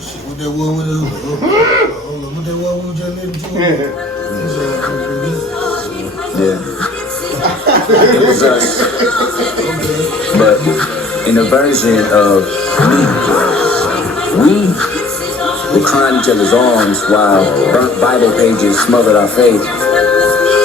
Shit, what that was with what that was we just listening to? It was us. But in a version of we were crying each other's arms while burnt Bible pages smothered our faith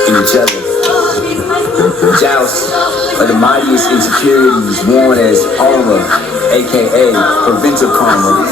in each other. Joust are the mightiest insecurities worn as armor, aka preventive karma,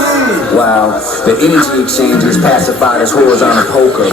while the energy exchanges pacified as horizontal poker.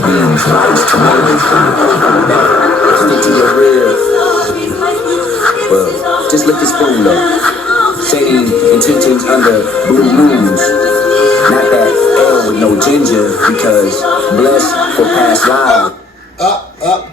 Stick to your rib. Well, just lick the spoon though. Setting intentions under blue moons. Not that ale with no ginger, because blessed for past lives.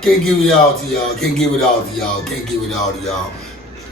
Can't give it all to y'all. Can't give it all to y'all. Can't give it all to y'all.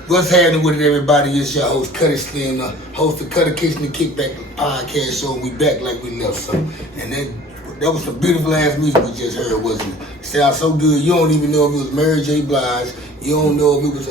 What's happening with it, everybody? It's your host, Cuddy Slim, host of Cuddy Kitchen and Kickback podcast show. We back like we left some. And that was some beautiful ass music we just heard, wasn't it? Sounds so good. You don't even know if it was Mary J. Blige. You don't know if it was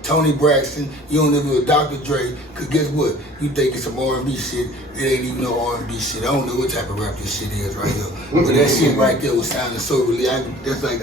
Tony Braxton. You don't know if it was Dr. Dre. Cause guess what? You think it's some R&B shit. It ain't even no R&B shit. I don't know what type of rap this shit is right here. But that shit right there was sounding so really. That's like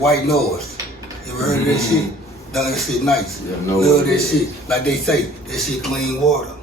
white noise. You ever heard of that shit? That shit nice. Yeah, love that shit. Like they say, that shit clean water.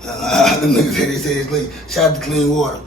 Them niggas say they say it's clean. Shout out to Clean Water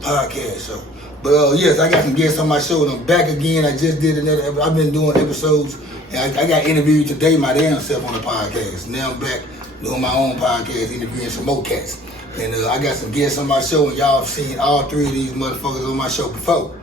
podcast show. But yes, I got some guests on my show and I'm back again. I just did another episode. I've been doing episodes. And I got interviewed today my damn self on the podcast. Now I'm back doing my own podcast, interviewing some more cats. And I got some guests on my show and y'all have seen all three of these motherfuckers on my show before.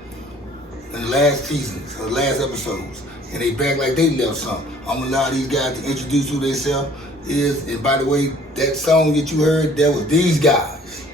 In the last seasons, or the last episodes. And they back like they left something. I'm gonna allow these guys to introduce who they self is. And by the way, that song that you heard, that was these guys.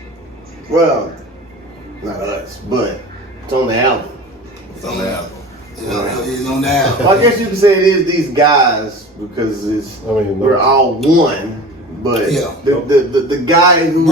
Well, not us, but it's on the album. It's on the album. It's on the album. Well, I guess you could say it is these guys because we're all one. But yeah. the guy who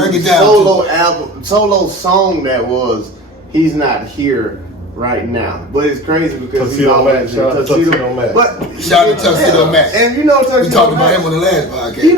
solo song that was, he's not here right now. But it's crazy because he's always Tuxedo Max. But shout out to Tuxedo Max. And you know Tuxedo Max. We talked about him on the last podcast. He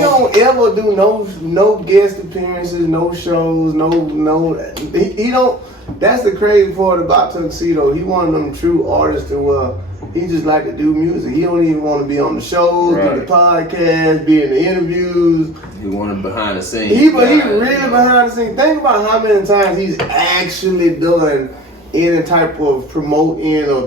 don't ever do no guest appearances, no shows, no. He don't. That's the crazy part about Tuxedo. He one of them true artists where he just like to do music. He don't even want to be on the shows, do the podcast, be in the interviews. He wanted behind the scenes. He really behind the scenes. Think about how many times he's actually done any type of promoting or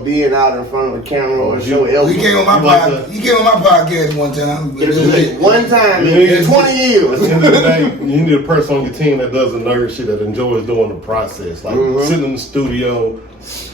being out in front of a camera or a show. He came on my podcast. He came on my podcast one time. One time in 20 years. At the end of the day, you need a person on your team that does the nerd shit, that enjoys doing the process, like sitting in the studio,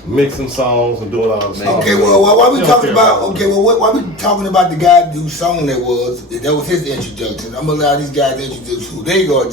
mixing songs and doing all this stuff. Okay, well, why we talking about? Okay, well, why we talking about the guy whose song that was? That was his introduction. I'm gonna allow these guys to introduce who they are.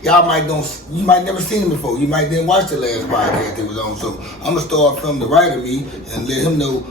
Y'all you might never seen him before. You might didn't watch the last podcast that was on. So I'm gonna start from the right of me and let him know.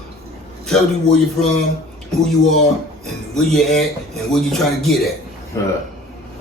Tell me where you're from, who you are, and where you're at, and what you're trying to get at.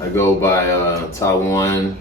I go by Ty Waiin,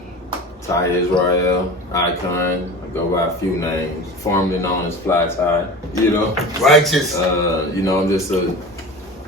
Ty Israel, Icon. I go by a few names, formerly known as Fly Ty. You know, righteous. You know, I'm just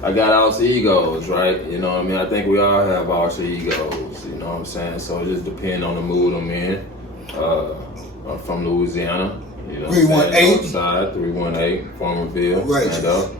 I got alter egos, right? You know what I mean? I think we all have alter egos, you know what I'm saying? So it just depends on the mood I'm in. I'm from Louisiana, you know, 318 outside 318 Farmerville, stand up,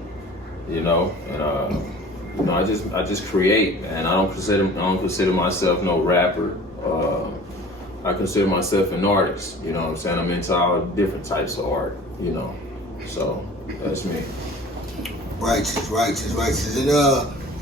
you know, and you know, I just create, man. I don't consider myself no rapper. I consider myself an artist, you know what I'm saying? I'm into all different types of art, you know. So that's me. Righteous. And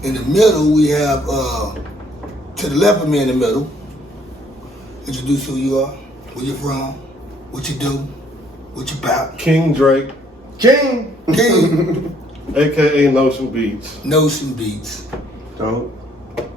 in the middle we have to the left of me in the middle. Introduce who you are, where you're from, what you do, what you about. King Drake. King. AKA Notion Beats. So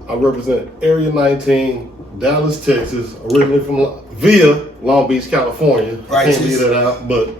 I represent Area 19, Dallas, Texas, originally from via Long Beach, California. Righteous. Can't leave that out, but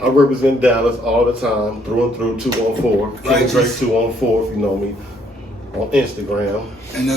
I represent Dallas all the time, through and through, 214. King Drake 214, if you know me, on Instagram. And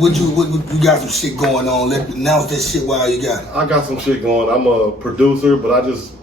what you got some shit going on? Let's announce that shit while you got it. I got some shit going. I'm a producer, but I just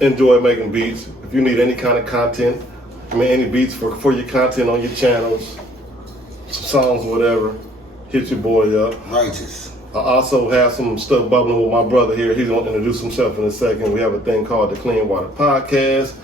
enjoy making beats. If you need any kind of content, any beats for your content on your channels, some songs, whatever, hit your boy up. Righteous. I also have some stuff bubbling with my brother here. He's going to introduce himself in a second. We have a thing called the Clean Water Podcast.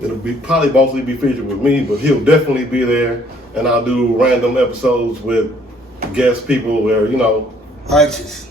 It'll be probably mostly be featured with me, but he'll definitely be there. And I'll do random episodes with guest people where, you know, Righteous.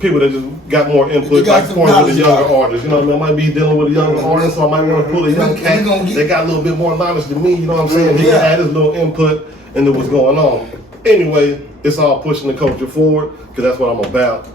People that just got more input, like for the younger artists. You know what I mean? I might be dealing with a younger artist, so I might want to pull a young cat. They got a little bit more knowledge than me, you know what I'm saying? He can add his little input into what's going on. Anyway, it's all pushing the culture forward, because that's what I'm about.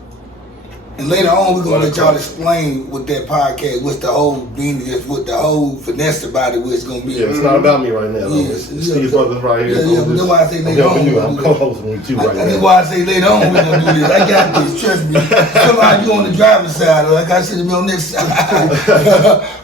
And later on, we're going to let y'all explain with that podcast, what's the whole meaning, what the whole finesse about it, what it's going to be. Yeah, it's not about me right now. Yeah, it's Steve Brothers right here. Yeah, that's why I say later on. I'm co-hosting with you right now. That's why I say later on we're going to do this. I got this, trust me. Somehow you on the driver's side, like I should be on this side.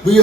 But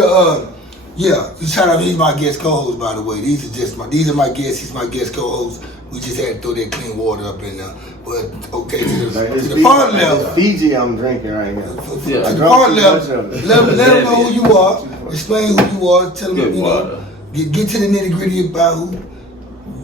yeah, shout out, he's my guest co-host, by the way. These are my guests, he's my guest co-host. We just had to throw that clean water up in there. But okay, to the part level. Fiji I'm drinking right now. To the part level, let them know who you are. Explain who you are. Tell them, you know, get to the nitty gritty about who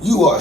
you are.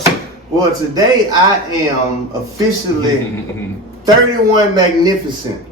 Well, today I am officially 31 Magnificent.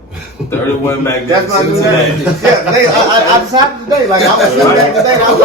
31 Magnificent. That's my new name. Yeah, today, I decided today. Like, I was sitting back today and I was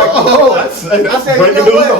like, I said, you know what?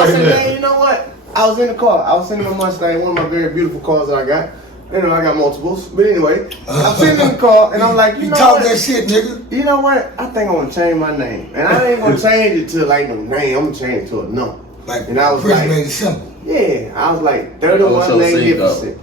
I said, man, you know what? I was in the car. I was sitting in my Mustang, one of my very beautiful cars that I got. You know, I got multiples. But anyway, I'm sitting in the car and I'm like, you know talk what? That shit, nigga. You know what? I think I want to change my name. And I ain't going to change it to like no name. I'm going to change it to a number. Like, and I was Chris like, made it simple. Yeah, I was like 31 Magnificent.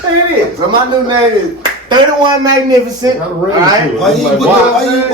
There it is. So my new name is 31 Magnificent. All right. Why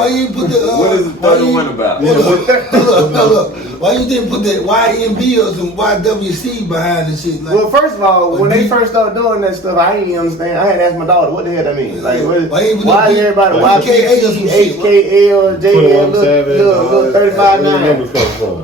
you put the what is the 31 about? Look. Why you didn't put that YMB or some YWC behind the shit? Like, well, first of all, when they first started doing that stuff, I didn't understand. I had to ask my daughter, what the hell that mean? Like, why is everybody YPC, HKL, JL, little 35 9?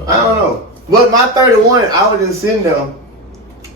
I don't know. But my 31, I was just sitting there,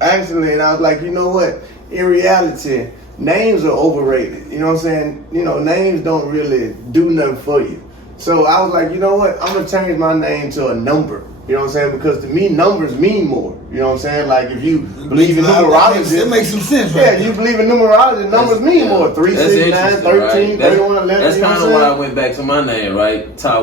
actually, and I was like, you know what? In reality, names are overrated. You know what I'm saying? You know, names don't really do nothing for you. So I was like, you know what? I'm going to change my name to a number. You know what I'm saying? Because to me, numbers mean more. You know what I'm saying? Like, if you believe in numerology. It makes some sense, right? Yeah, you believe in numerology, numbers mean more. 3, 6, 9, 13, right? 31, 11. That's kind of why I went back to my name, right? Ty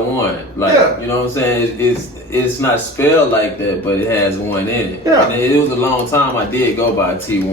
Waiin. Like, you know what I'm saying? It's not spelled like that, but it has one in it. Yeah. And it was a long time I did go by T1, you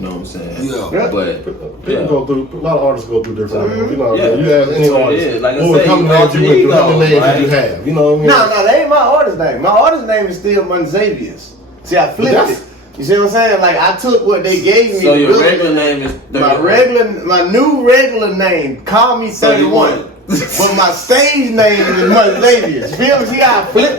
know what I'm saying? Yeah. But people go through, a lot of artists go through different names. You know what I mean? You ask any That's what it artist, is. Like I how say, many names you went through, how many names right? you have. You know what I mean? No, that ain't my artist name. My artist name is still Munzavius. See, I flipped it. You see what I'm saying? Like, I took what they gave me. So your regular name is 31. My new regular name, call me 31. But my stage name is Munzavius. You feel me? See how I flip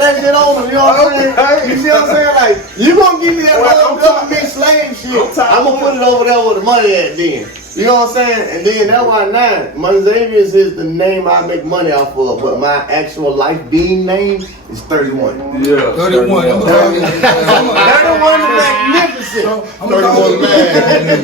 that shit on them? You know what I'm saying? You see what I'm saying? Like, you gonna give me that government slave shit, I'm gonna put it over there where the money at then. You know what I'm saying? And then that's why now, Munzavius is the name I make money off of, but my actual life being name is 31. Yeah. 31. I'm gonna call you 31 is magnificent. I'm gonna call you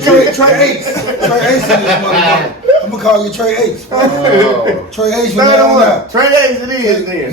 Trey H. Trey H in this motherfucker. I'm gonna call you Trey H. Trey H. 31. Trey H it is then.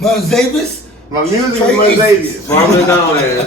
Munzavius. My music is Munzavius. Farm it down there.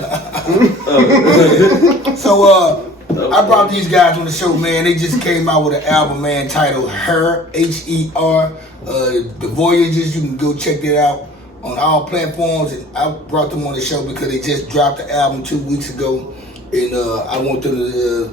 So I brought these guys on the show, man. They just came out with an album, man, titled Her, H-E-R. The Voyages, you can go check that out on all platforms. And I brought them on the show because they just dropped the album 2 weeks ago. And I want them to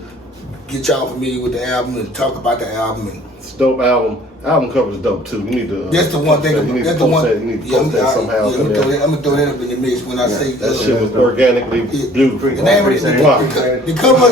get y'all familiar with the album and talk about the album. And it's a dope album. Album cover is dope too. You need to. That's the one thing. That's the one. You need to post that somehow. I'm gonna throw that up in the mix when I say that shit was organically beautiful. The cover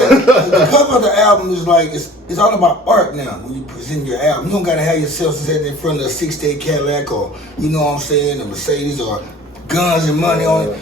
of the album is like it's all about art now. When you present your album, you don't gotta have yourself sitting in front of a 68 Cadillac or you know what I'm saying, a Mercedes or guns and money on it.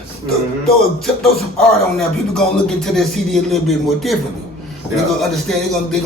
Throw some art on there. People gonna look into their CD a little bit more differently. They're gonna understand. They're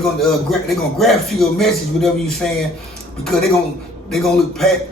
gonna grasp your message, whatever you're saying, because they're gonna look past.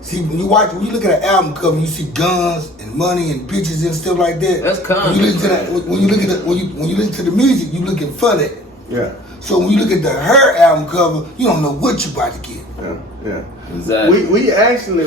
See, when you look at an album cover, you see guns and money and pictures and stuff like that. That's common. When you listen to the music, you looking for that. Yeah. So when you look at the Her album cover, you don't know what you about to get. Yeah. Exactly. We actually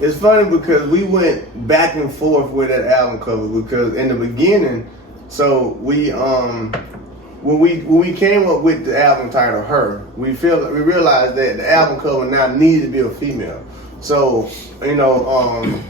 it's funny because we went back and forth with that album cover because in the beginning, So we when we came up with the album title Her, we realized that the album cover now needed to be a female. So, you know,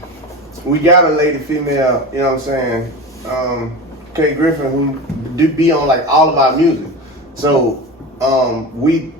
we got a lady female, you know what I'm saying, Kay Griffin, who did be on like all of our music. So we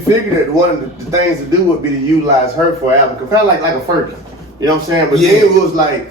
figured that one of the things to do would be to utilize her for an album, kind of like a Fergie, you know what I'm saying? But then it was like,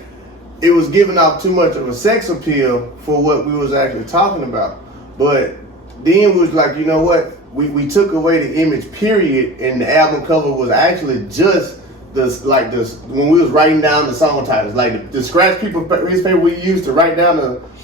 it was giving off too much of a sex appeal for what we was actually talking about. But then was like, you know what? We took away the image, period, and the album cover was actually just this when we was writing down the song titles, like the scratch paper we used to write down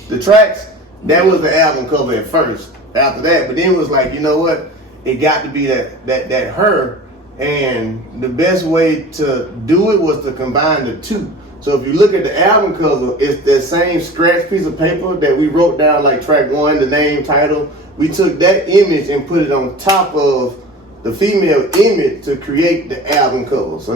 the tracks. That was the album cover at first. After that, but then it was like, you know what? It got to be that Her, and the best way to do it was to combine the two. So if you look at the album cover, it's that same scratch piece of paper that we wrote down like track 1, the name, title. We took that image and put it on top of the female image to create the album cover. So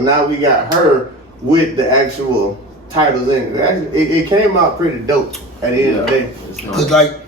now we got Her with the actual titles in it. Actually, it came out pretty dope at the end of the day. Cause like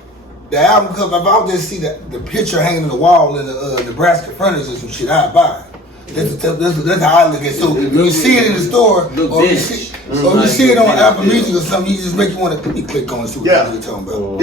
the album cover, if I was just see the picture hanging on the wall in the Nebraska furniture or some shit, I'd buy it. That's how I look at it. So when you see it in the store, or you see it on Apple Music or something, you just make you want to click on and see what you're talking about.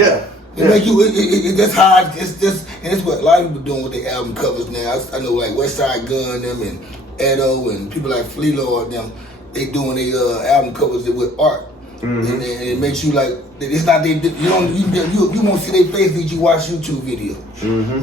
It make you. That's how it's just, and it's what a lot of people doing with their album covers now. I know like Westside Gun them and Edo and people like Flea Lord them. They doing their album covers with art, and it makes you like. It's not they. You won't see their face until you watch YouTube videos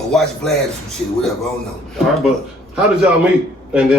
or watch Vlad or some shit, whatever. I don't know. All right, but how did y'all meet? And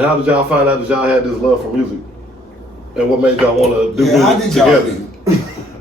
how did y'all find out that y'all had this love for music? And what made y'all want to do music together?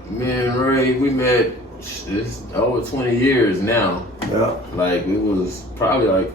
Me and Ray, we met it's over 20 years now. Yeah. Like it was probably like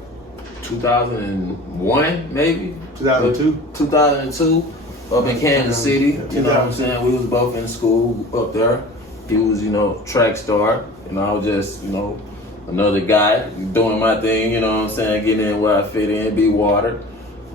2001, maybe 2002, up in Kansas City. You know what I'm saying? We was both in school up there. He was, track star. I was just, another guy doing my thing, you know what I'm saying, getting in where I fit in, be water.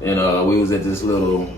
And we was at this little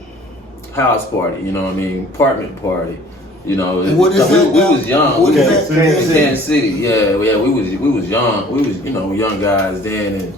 house party, apartment party. And what is that? We was young. What is that? Kansas City. Yeah, we was young. We was, young guys then, and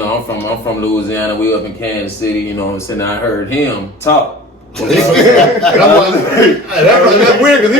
I'm from Louisiana. We up in Kansas City, and I heard him talk. That's weird because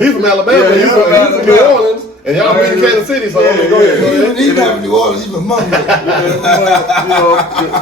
he's from Alabama. He's from New Orleans. And y'all been in Kansas City, so go ahead. He's not from New Orleans, he's from Mumville.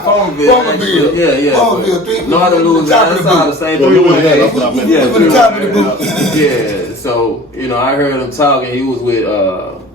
Farmville. Yeah. Northern Louisiana, that's all the same. Yeah, so, I heard him talking. He was with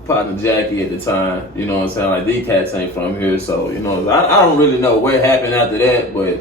partner Jackie at the time. You know what I'm saying? Like, these cats ain't from here, so, I don't really know what happened after that, but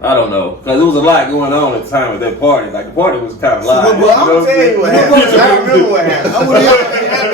I don't know, because there was a lot going on at the time at that party. Like, the party was kind of live. Well, I'm tell you what happened. I remember what happened.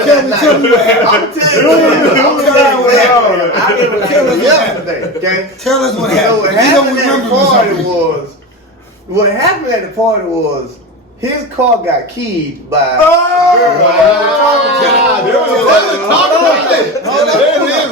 Tell me what happened. I'm telling you what happened. I remember yesterday, okay? Tell us what happened. What happened at the party was, his car got keyed by a girl.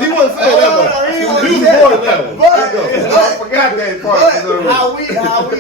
He wasn't saying that. He was more than that one. But I forgot that part. But how we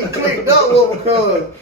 clicked up was because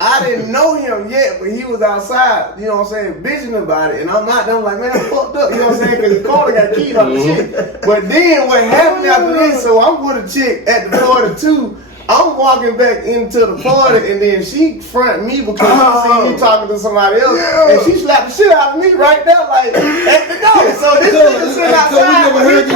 I didn't know him yet, but he was outside, bitching about it. And I'm out there, I'm like, man, I fucked up, because the car got keyed on the shit. But then what happened after this, so I'm with a chick at the party too. I'm walking back into the party, and then she front me because she seen me talking to somebody else, and she slapped the shit out of me right there, like at the door. So this nigga sitting outside. We never heard this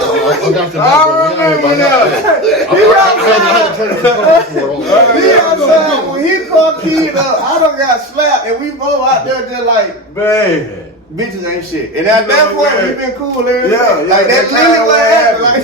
story, I remember that. When his car keyed up, I done got slapped, and we both out there just like, babe. Bitches ain't shit. And at that point, we been cool there. Yeah. Like, that's literally what happened. Like,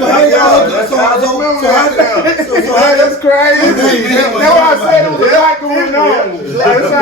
that's crazy. That's why I said it was a lot going on. That's how I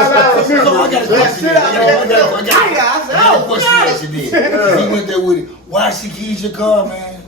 remember. He went there with it. Why she keys your car, man?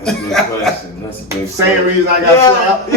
That's a good question. That's a good question. Same reason I got slapped.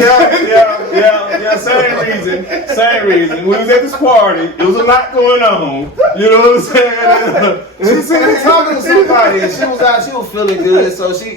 Yeah, same reason. We was at this party, it was a lot going on. You know what I'm saying? She was talking to somebody and she was feeling good, so she,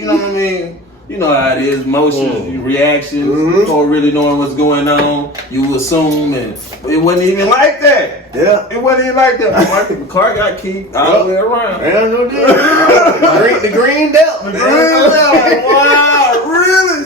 you know how it is, emotions, reactions, before really knowing what's going on, you assume, and it wasn't even like that. Yeah. It wasn't even like that. The car got key all the way around. Ain't no difference. The green belt. The green belt. Like, wow, really?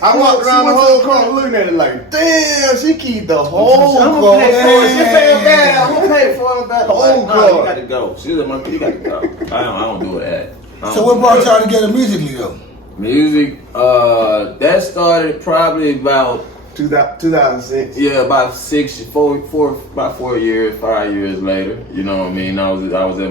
I walked around the whole car looking at it like, damn, she keyed the whole I'm car. gonna pay for it. She said, "Man, I'm gonna pay for it, that whole You car." got to go. She was like, you got to go. I don't do that. So what brought y'all together musically though? Music, that started probably about 2006. Yeah, about 4 years, 5 years later. You know what I mean? I was at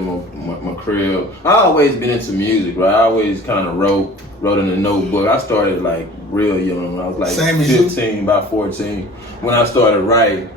my crib. I always been into music, right? I always kind of wrote in a notebook. I started like real young. I was like 15, about 14 when I started writing.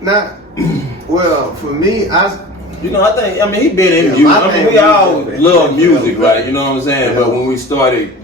Well, for me, he been in music. I mean, we all love music, right? You know what I'm saying? But when we started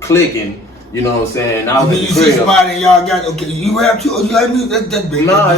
clicking, you know what I'm saying? I was you see somebody and y'all got, okay, you rap too, or you like music? That's big. I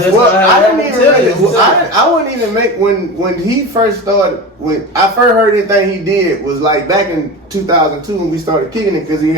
wouldn't even make, when he first started, when I first heard anything he did was like back in 2002 when we started kicking it, because he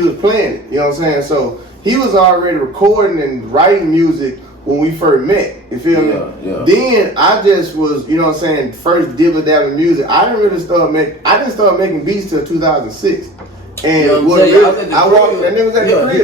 was playing it, you know what I'm saying? So he was already recording and writing music when we first met, you feel me? Yeah. Then I just was, you know what I'm saying, first dibble-dabbling music. I didn't start making beats till 2006. And I was at the crib.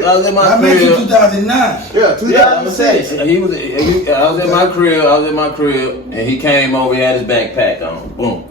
I was at my crib. I met you in 2009. Yeah, 2006. I was at my crib, and he came over. He had his backpack on. Boom.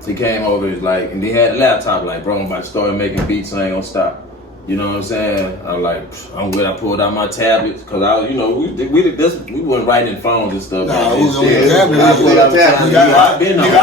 So he came over. He was like, and he had a laptop. Like, bro, I'm about to start making beats. I ain't gonna stop. You know what I'm saying? I'm like, I'm good. I pulled out my tablets because I was, you know, we wasn't writing in phones and stuff. Nah, we was on the tablet. I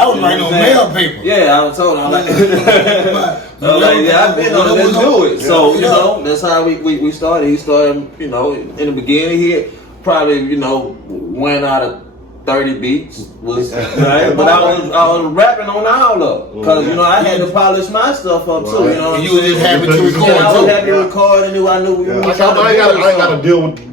was writing on mail paper. Yeah, I was told. I'm like, I've been on it. Let's do it. So you know, that's how we started. He started, you know, in the beginning. He probably, you know, went out of 30 beats was right, but I was rapping on all of them because you know I had to polish my stuff up too. You know, and you was just happy to record. I was happy to record, and I knew we were trying to I ain't got to deal with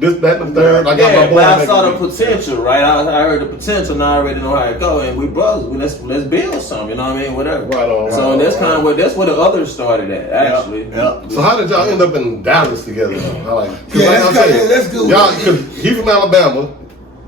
this, that, and the third. I got my boy. But I saw the potential, right? I heard the potential, and I already know how it go. And we brothers, let's build something. You know what I mean? Whatever. Right on. So that's kind of where the others started at, actually. Yeah. So how did y'all end up in Dallas together? Let's do it. Y'all, cause he from Alabama,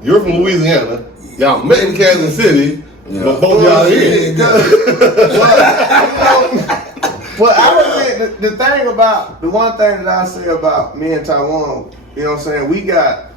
you're from Louisiana. Y'all met in Kansas City, but both y'all here. Well, I would say the one thing that I say about me and Taiwan, you know what I'm saying, we got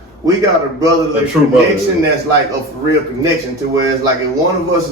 a brotherly connection that's like a for real connection, to where it's like if one of us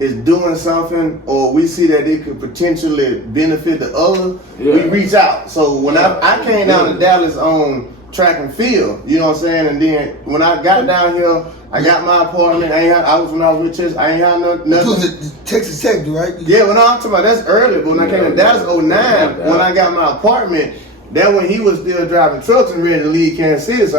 is doing something or we see that it could potentially benefit the other, we reach out. So when I came down to Dallas on track and field, you know what I'm saying, and then when I got down here, I got my apartment. When I was with Chess, I ain't had nothing. You was at Texas Tech, right? Yeah, when I'm talking about that's early, but when I came to Dallas 09, when I got my apartment, that when he was still driving trucks and ready to leave Kansas City, so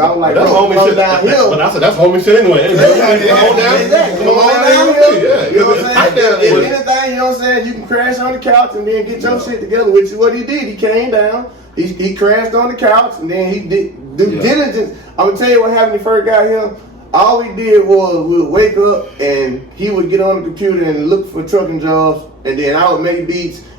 I was like, that's bro, come down here. But I said that's homie shit anyway. Come on down here. You know what I'm saying? If anything, you know what I'm saying, you can crash on the couch and then get your shit together, which is what he did. He came down, he crashed on the couch, and then he did due diligence. I'm gonna tell you what happened when he first got here. All we did was we would wake up and he would get on the computer and look for trucking jobs, and then I would make beats,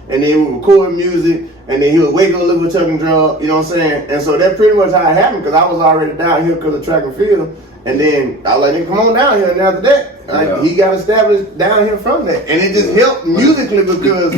and then we would record music, and then he would wake up and look for trucking job, you know what I'm saying? And so that's pretty much how it happened, because I was already down here because of track and field, and then I was like, come on down here, and after that, he got established down here from that. And it just helped musically because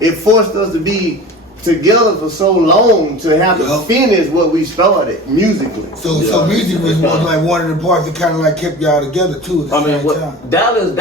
it forced us to be together for so long to have to finish what we started musically. So music was like one of the parts that kind of like kept y'all together too at the same time. Dallas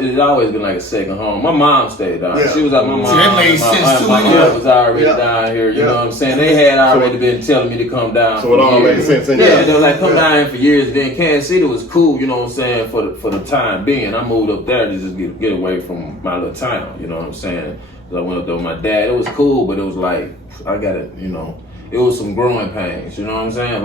it's always been like a second home. My mom stayed down. Yeah. She was like my mom. So that made sense too. My aunt was already down here. You know what I'm saying? They had already been telling me to come down. So it all made sense. They were like, come down here for years. Then Kansas City was cool. You know what I'm saying? For the time being, I moved up there to just get away from my little town. You know what I'm saying? I went up there with my dad. It was cool, but it was like, I gotta, you know, it was some growing pains, you know what I'm saying?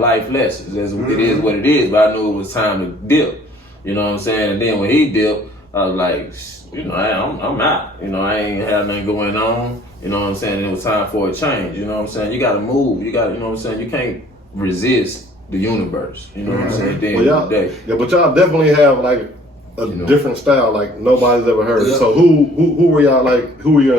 Life lessons. It is what it is, but I knew it was time to dip, you know what I'm saying? And then when he dipped, I was like, you know, I'm out. You know, I ain't had nothing going on, you know what I'm saying? It was time for a change, you know what I'm saying? You gotta move, you know what I'm saying? You can't resist the universe, you know what I'm saying? At the end of the day. Yeah, but y'all definitely have like a different style like nobody's ever heard. So who were y'all like? Who were your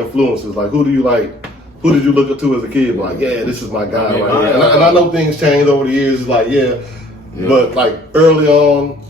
influences? Like who do you like who did you look up to as a kid? Like, yeah, this is my guy right here. And I know things change over the years. It's like, but like early on,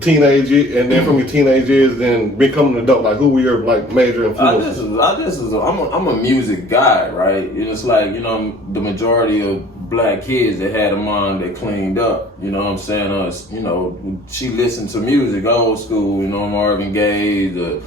teenage, and then from your teenage years, then becoming an adult, like who were your like major influences? I'm a music guy, right? It's like, you know, the majority of black kids that had a mom that cleaned up, you know what I'm saying? You know, she listened to music, old school, you know, Marvin Gaye, the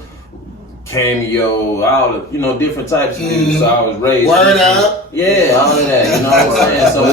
Cameo, all the, you know, different types of music. So I was raised. Word up. Yeah, all of that, you know what I'm saying? So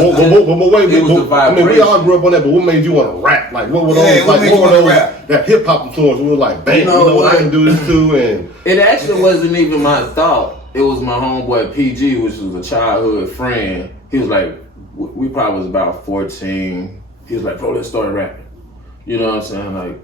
I mean, we all grew up on that, but what made you want to rap? Like, what were those, what were those, that hip hop influence? We were like, bang, you know what I can do this too? And it actually wasn't even my thought. It was my homeboy PG, which was a childhood friend. He was like, we probably was about 14. He was like, bro, let's start rapping. You know what I'm saying? Like,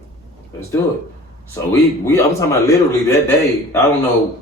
let's do it. So I'm talking about literally that day, I don't know,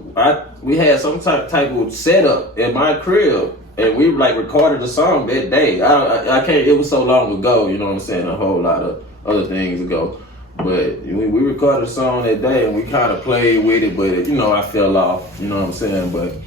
we had some type of setup at my crib, and we like recorded the song that day. I can't, it was so long ago, you know what I'm saying, a whole lot of other things ago. But we recorded a song that day, and we kind of played with it, but you know, I fell off, you know what I'm saying, but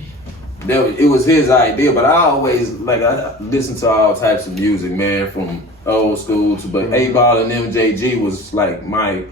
it was his idea. But I always, like, I listen to all types of music, man, from old school to, but A-Ball and MJG was like my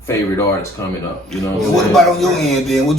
favorite artists coming up, you know what I'm saying? What about on your end then? What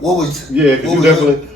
was? Yeah, cause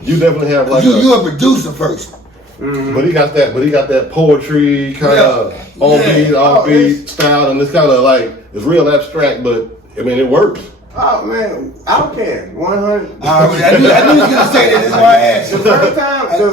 you definitely have like you a producer first. Mm-hmm. But he got that poetry kind of offbeat style, and it's kind of like, it's real abstract, but I mean, it works. Oh man, OutKast, 100. I knew you was gonna say that. That's why I asked.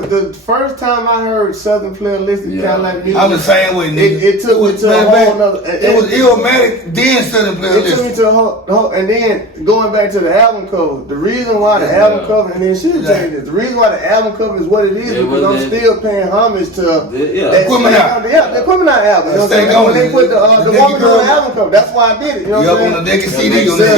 The first time I heard Southern Playalistic kind of like music, I'm the same way, nigga. It took me to a whole nother. It was Illmatic, then Southern Playalistic. It took me to a whole, and then going back to the album cover. The reason why the album cover, and then shit changed. The reason why the album cover is what it is because I'm still paying homage to the Equipment Out. The Equipment Out album. You know what I'm saying? When they put the woman on the album cover, that's why I did it. You know what I'm saying? On the naked CD, on the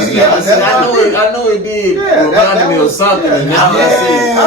CD. I know it did. Reminded me of something. And now I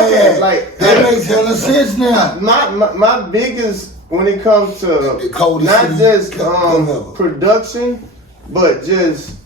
see. Like that makes hella sense now. My biggest, when it comes to not just production, but just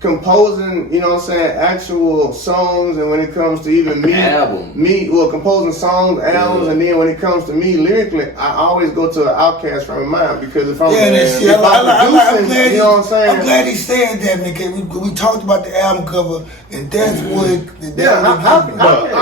composing, you know what I'm saying, actual songs, and when it comes to even composing songs, albums, and then when it comes to me lyrically, I always go to an OutKast frame of mind, because if I'm producing, you know what I'm saying? I'm glad he's saying that, because we talked about the album cover, and that's what I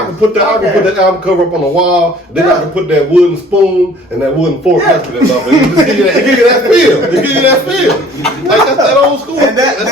can put that album cover up on the wall, then I can put that wooden spoon and that wooden fork next to it, and just give you that feel. It gives you that feel. Like that's that old school. And that was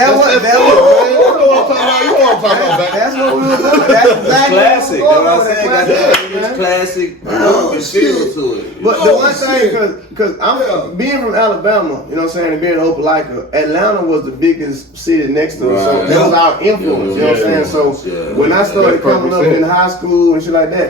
you know what I'm talking about. That's what we were doing. That's exactly classic. You know what I'm saying? Got that classic feel to it. But the one thing, because I'm being from Alabama, you know what I'm saying, and being in Opelika, Atlanta was the biggest city next to us. So that was our influence, you know what I'm saying? So when I started coming up in high school and shit like that,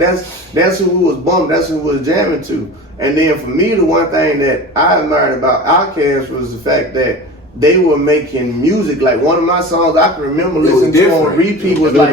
that's who we was bumping, that's who we was jamming to. And then for me, the one thing that I admired about OutKast was the fact that they were making music. Like one of my songs I can remember listening to on repeat was like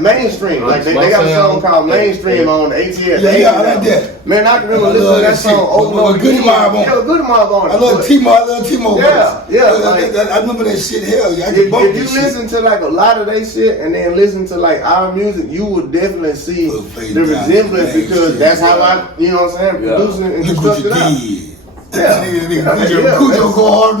Mainstream. Like they got a song called Mainstream on the ATL. I like that. Man, I can remember listening to that song over and Goody Mob on it. Yeah, Goody Mob on it. I love T-Mo. Yeah. I remember that shit. Hell yeah. If you listen to like a lot of their shit and then listen to like our music, you would definitely see the resemblance, because that's how I, you know what I'm saying, producing and constructing it out. Cujo go hard on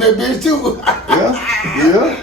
that bitch too.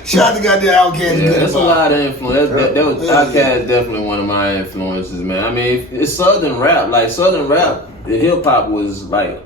Shout out to goddamn OutKast. Yeah, that's a lot of influence. That was OutKast, definitely one of my influences, man. I mean, it's Southern rap. Like Southern rap, the hip hop was like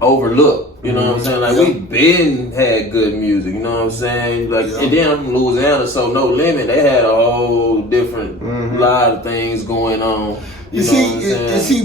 overlooked. You know what I'm saying? Like we been had good music. You know what I'm saying? Like and then I'm from Louisiana, so No Limit. They had a whole different lot of things going on. You see,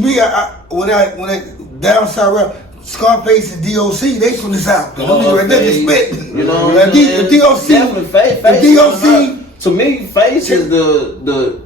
when I down south rap. Scarface and DOC, they from the South. They spit. You know, DOC. To me, Face is the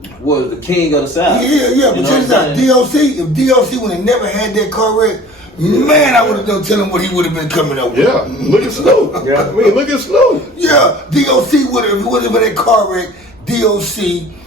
king of the South. Yeah. But check this out. If DOC would have never had that car wreck, man, I would have done tell him what he would have been coming up with. Yeah, look at Snoop. I mean, look at Snoop. Yeah, DOC would have, if it wasn't for that car wreck, DOC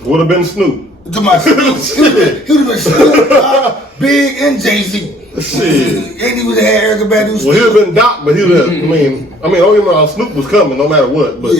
would have been Snoop. He would have been Snoop, Big, and Jay-Z. Shit. And he would have had Erykah Badu. Well, he'd have been Doc, but he would have, I mean, don't get me wrong, Snoop was coming no matter what, but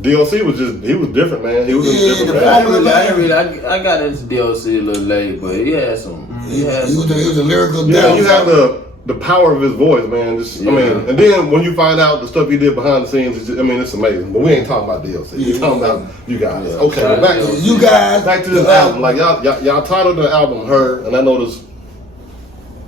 DLC was he was different, man. He was just different. I got into DLC a little late, but he had some. He was a lyrical. Yeah, you have the power of his voice, man. Just, I mean, and then when you find out the stuff he did behind the scenes, it's amazing. But we ain't talking about DLC. We're talking about you guys. Yeah. Okay, well, back to this album. Like y'all titled the album "Her," and I noticed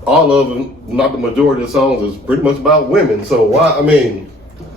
all of them, not the majority of the songs, is pretty much about women. So why? I mean.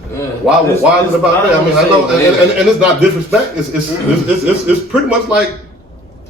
Yeah. Why is it about that? I mean, I know, and it's not disrespect. It's pretty much like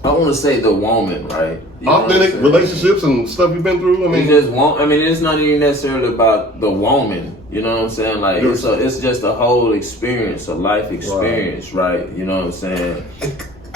I want to say the woman, right? Authentic relationships and stuff you've been through. I mean, it's not even necessarily about the woman. You know what I'm saying? Like it's just a whole experience, a life experience, right? You know what I'm saying?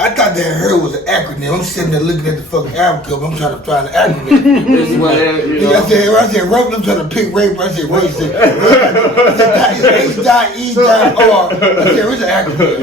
I thought that "her" was an acronym. I'm sitting there looking at the fucking album cover. I'm trying to find an acronym. It's whatever, you know. I said rape. I'm trying to pick rape. I said race. It's H.E.R. I said it's an acronym.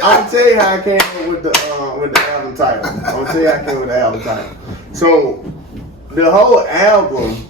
I'll tell you how I came up with the album title. So the whole album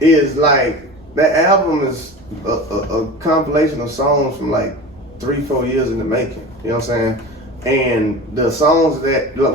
is like that album is a compilation of songs from like 3-4 years in the making. You know what I'm saying? And the songs that the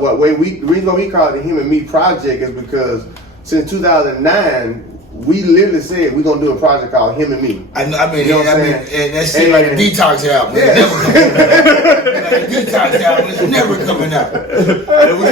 reason why we call it the Him and Me Project is because since 2009 we literally said we're gonna do a project called Him and Me. And that shit like a detox album. Yeah. It's never coming out. Like a detox album. It's never coming out. We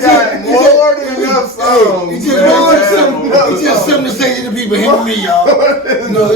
got more than enough songs. It's just something to say to the people. Him and Me, y'all. You know,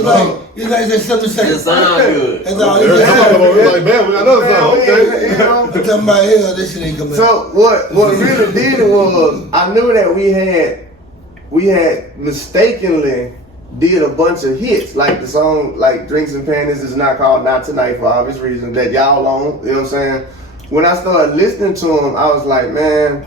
it's like just something to say. It sounds good. That's all. Like, man, we got another song. Okay. I'm talking about hell. This shit ain't coming out. So what really did it was I knew that we had mistakenly did a bunch of hits, like the song like Drinks and Panties is not called Not Tonight for obvious reasons that y'all on, you know what I'm saying? When I started listening to them, I was like, man,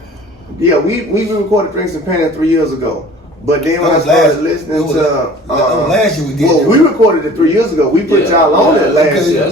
yeah, we recorded Drinks and Panties 3 years ago. But then when I started listening to last year we did. Well, we recorded it 3 years ago. We put y'all on it last year.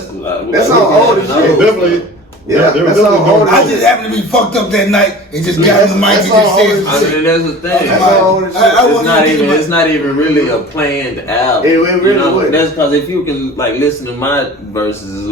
That's all old as shit. Definitely. Yeah, that's all old. I just happened to be fucked up that night and just got on the mic and just said some shit. That's the thing. It's not even really a planned album. It really wouldn't. That's because if you can like listen to my verses,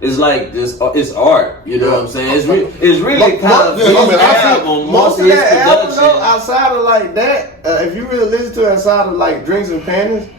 it's like this. It's art. You know what I'm saying? It's really kind of his album. Most of that album though, outside of like that, if you really listen to it outside of like Drinks and Panties.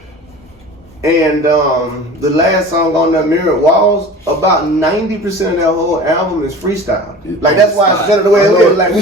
And the last song on the Mirrored Walls, about 90% of that whole album is freestyle. Like that's why I said it the way it is. Like I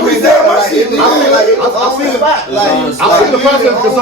freestyle my shit. I see the process because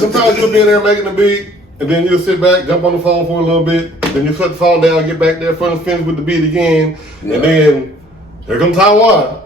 sometimes you'll be in there making the beat, and then you'll sit back, jump on the phone for a little bit, then you put the phone down, get back there, front and finish with the beat again, and then here comes Ty Waiin.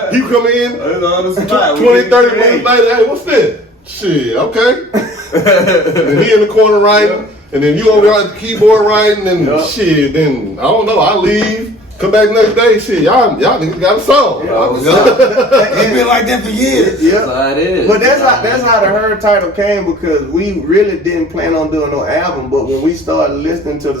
You come in 20, 30 minutes later, hey, what's this? Shit, okay. And he in the corner writing, and then you over there at the keyboard writing, and shit, then I don't know, I leave, come back next day, shit, y'all niggas got a song. It's been like that for years. Yeah. That's how it is. But that's how the Her title came, because we really didn't plan on doing no album, but when we started listening to the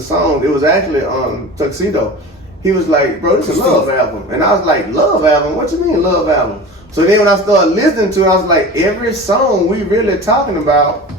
song, it was actually Tuxedo. He was like, bro, this is a love album. And I was like, love album? What you mean love album? So then when I started listening to it, I was like, every song we really talking about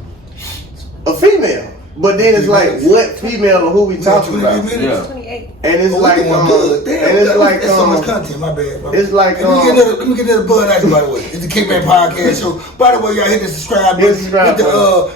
a female. But then it's like, what female or who we talking about? Yeah. 28. And it's like, that's so much content, my bad, bro. It's like, let me get another Bud Ice, by the way. It's the Kickback Podcast Show. By the way, y'all hit the subscribe button,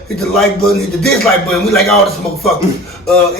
hit the like button, hit the dislike button. We like all the smoke fuckers.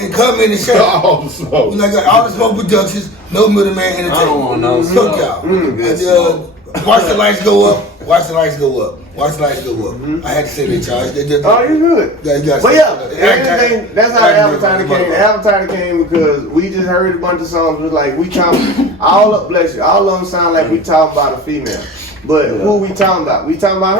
And comment and share. All the smoke. We like all the smoke productions, no middleman entertainment. I don't want no fuck y'all. Watch the lights go up. Watch the lights go up. Watch the lights go up. I had to say that, Charles. Oh, you good. But everything, that's how the album title came. The album title came because we just heard a bunch of songs. It was like, we talking, all of them sound like we talking about a female. But who we talking about? We talking about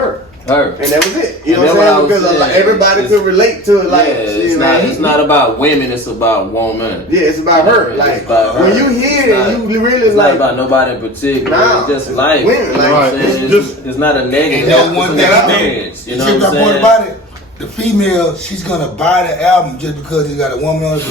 her. Her. And that was it. You know what I'm saying? Because everybody could relate to it. Like, it's not about women, it's about woman. Yeah, it's about her. Like, when you hear it, you really it's like. It's not about nobody in particular. Nah, it's just life. Women, you know what I'm saying? It's not a negative. No one experience. You know what I'm saying? About it, the female, she's gonna buy the album just because it got a woman on it.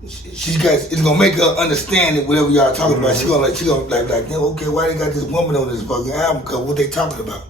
It's gonna make her understand it, whatever y'all talking about. She gonna like, okay, why they got this woman on this fucking album? Cause what they talking about?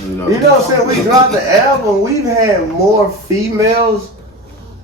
You know, since we dropped the album, we've had more females.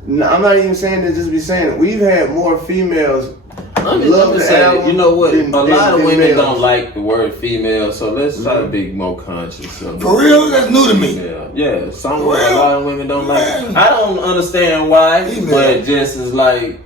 I'm not even saying this, just be saying it. We've had more females. Let me say, you know what? A lot of women don't like the word female, so let's try to be more conscious of it. For real? That's new to me. Yeah. Somewhere a lot of women don't like it. I don't understand why, but just as like,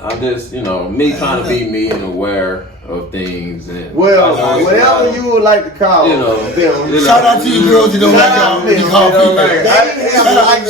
I'm just, me trying to be me and aware of things. And whatever you would like to call them. Shout out to you girls who don't like y'all to be called female.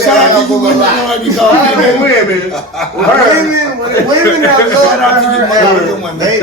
Shout out to you women who don't like to be called female. Women have loved her album. They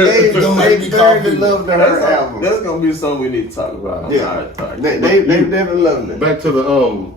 very loved her album. That's gonna be something we need to talk about. Yeah, they never loved it. Back to the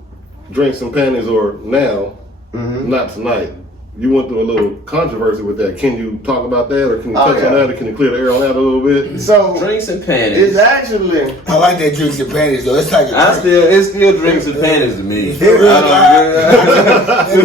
drinks and panties or now, not tonight. You went through a little controversy with that. Can you talk about that, or can you touch on that, or can you clear the air on that a little bit? So drinks and panties. It's actually. I like that drinks and panties though. It's like it's still drinks and panties to me.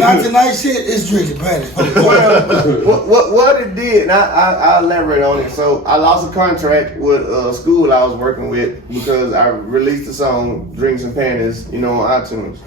Not tonight shit. It's drinks and panties. What it did, and I'll elaborate on it. So I lost a contract with a school I was working with because I released the song "Drinks and Panties," on iTunes.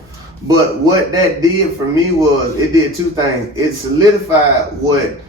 But what that did for me was it did two things. It solidified what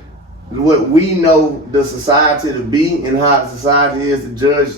we know the society to be and how the society is to judge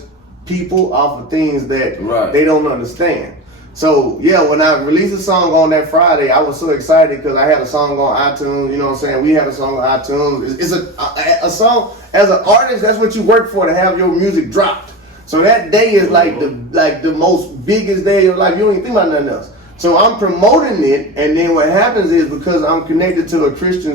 people off of things that they don't understand. So when I released a song on that Friday, I was so excited because I had a song on iTunes. You know what I'm saying? We had a song on iTunes. It's a song as an artist. That's what you work for, to have your music dropped. So that day is like the most biggest day of your life. You don't even think about nothing else. So I'm promoting it, and then what happens is because I'm connected to a Christian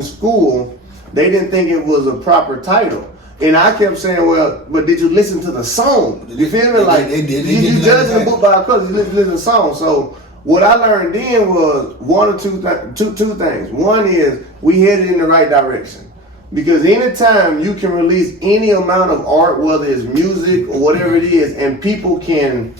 school, they didn't think it was a proper title. And I kept saying, well, but did you listen to the song? You feel me? Like, you judging the book by the cover, you listen to the song. So what I learned then was two things. One is we headed in the right direction. Because anytime you can release any amount of art, whether it's music or whatever it is, and people can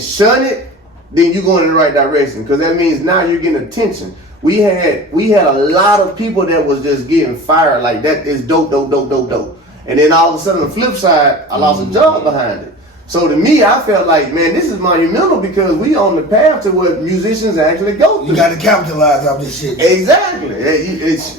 shun it, then you're going in the right direction, because that means now you're getting attention. We had a lot of people that was just getting fired like that is dope. And then all of a sudden, on the flip side, I lost a job behind it. So to me, I felt like, man, this is monumental because we on the path to what musicians actually go through. You got to capitalize off this shit. Exactly.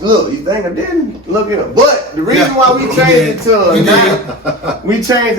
Look, you think I didn't? Look it up. But the reason why we changed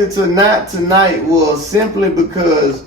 it to not tonight was simply because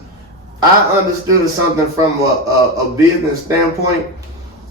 I understood something from a business standpoint,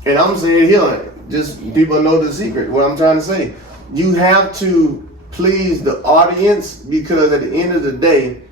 and I'm saying here, just people know the secret, what I'm trying to say. You have to please the audience, because at the end of the day,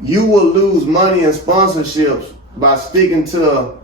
you will lose money and sponsorships by sticking to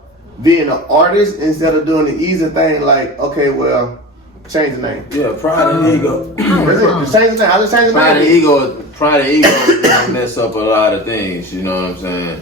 being an artist instead of doing the easy thing like, okay, well, change the name. Yeah, pride and ego. Just change the name. I just change the name. Pride and ego mess up a lot of things, you know what I'm saying?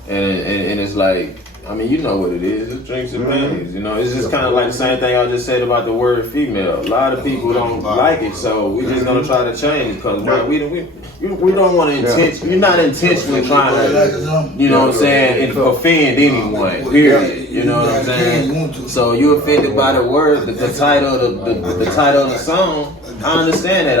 And it's like, I mean, you know what it is. It's drinks and panties. It's just kind of like the same thing I just said about the word female. A lot of people don't like it, so we're just gonna try to change because we don't want to intentionally. You're not intentionally trying to, you know what I'm saying, offend anyone. Period. You know what I'm saying? So you offended by the word, the title, the title of the song. I understand that.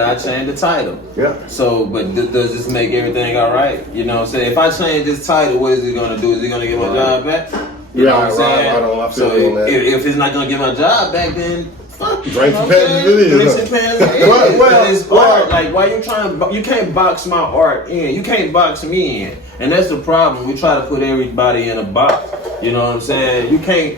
I changed the title. Yeah. So, but does this make everything all right? You know what I'm saying? If I change this title, what is it going to do? Is it going to get my job back? You know what I'm saying? So if it's not going to get my job back, then fuck. Drinks and panties it is. Drinks and panties. Well, it's art. Like, why you trying? You can't box my art in. You can't box me in. And that's the problem. We try to put everybody in a box. You know what I'm saying? You can't.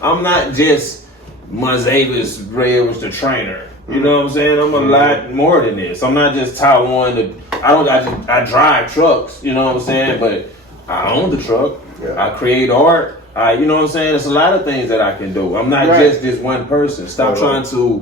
I'm not just Monzavis Rae was the trainer. You know what I'm saying? I'm a lot more than this. I'm not just Ty Waiin. I drive trucks. You know what I'm saying? But I own the truck. Yeah. I create art. You know what I'm saying? There's a lot of things that I can do. I'm not just this one person. Stop trying to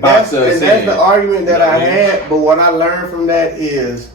box us in. That's the argument that I had. But what I learned from that is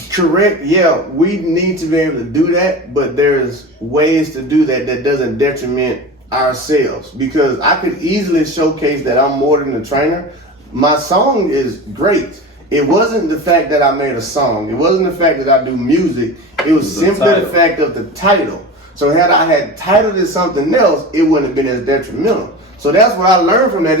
correct. Yeah, we need to be able to do that. But there's ways to do that doesn't detriment ourselves, because I could easily showcase that I'm more than a trainer. My song is great. It wasn't the fact that I made a song. It wasn't the fact that I do music. It was simply the fact of the title. So had I had titled it something else, it wouldn't have been as detrimental. So that's what I learned from that.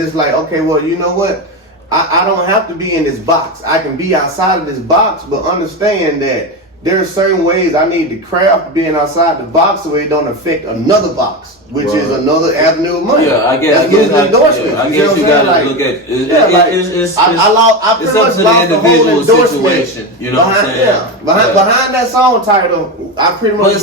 It's like, okay, well, you know what? I don't have to be in this box. I can be outside of this box, but understand that there are certain ways I need to craft being outside the box so it don't affect another box, which is another avenue of money. Yeah, I guess you gotta look at it. It's up to the individual situation. You know what I'm saying? Behind that song title, I pretty much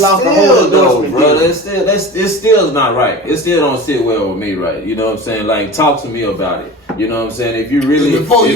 lost the whole endorsement. Bro, it still is not right. It still don't sit well with me, right? You know what I'm saying? Like, talk to me about it. You know what I'm saying? If you really before we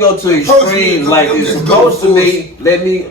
go to extremes like it's supposed to be,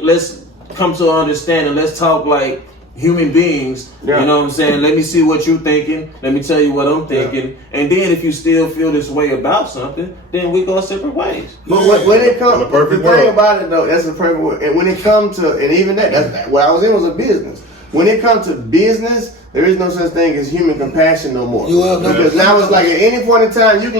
let's come to an understanding. Let's talk like human beings. Yeah. You know what I'm saying? Let me see what you're thinking. Let me tell you what I'm thinking. And then if you still feel this way about something, then we go separate ways. But when it comes, the perfect thing world. about it though, that's the perfect word. And when it comes to, and even that's what I was in was a business. When it comes to business, there is no such thing as human compassion no more. Because now it's like at any point in time, you can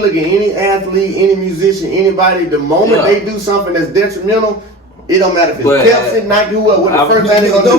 look at any athlete, any musician, anybody. The moment they do something that's detrimental, it don't matter if it's Pepsi, Nike, whoever. What the first thing they're gonna do?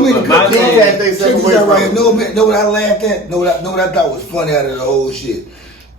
Know what I laughed at? Know what I thought was funny out of the whole shit?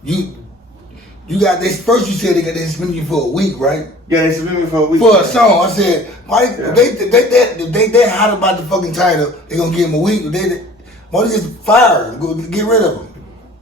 You got this. First you said they suspended you for a week, right? Yeah, they suspended me for a week. For a song. I said, why they hot about the fucking title, they gonna give him a week. Why they just fire him? Go get rid of him.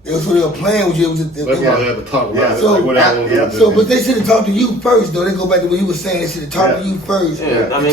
It was what they were playing with you. That's why they had to talk about it. So, like, what I want to do. but they should have talked to you first, though. They go back to what he was saying. They should have talked to you first. Yeah, I mean,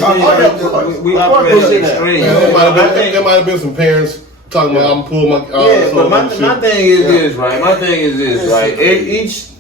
we operate at extreme. There might have been some parents talking about I'm pulling my. But my thing is this, right? My thing is this, right? It's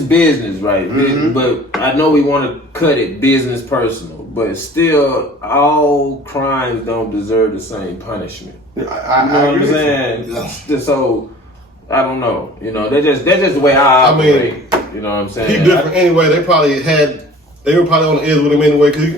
business, right? Mm-hmm. But I know we want to cut it business personal, but still, all crimes don't deserve the same punishment. I know what I'm saying? Yeah. So I don't know. You know, that's just the way I operate. You know what I'm saying? He different anyway. They were probably on the edge with him anyway. Cause he's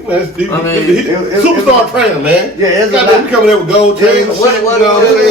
superstar trainer, man. Yeah, it's got them coming there with gold chains and shit. It was a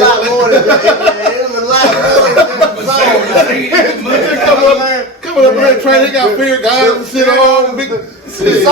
lot more than coming up here training, they got fear guys and shit on. The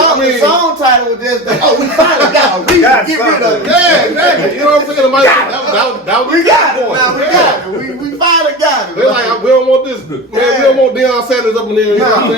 song title was just we finally got him. We get rid of it. Yeah, exactly. You know what I'm saying? We got it. Now we got it. We finally got it. They're like, we don't want this. Man, we don't want Deion Sanders up in there. You know what I'm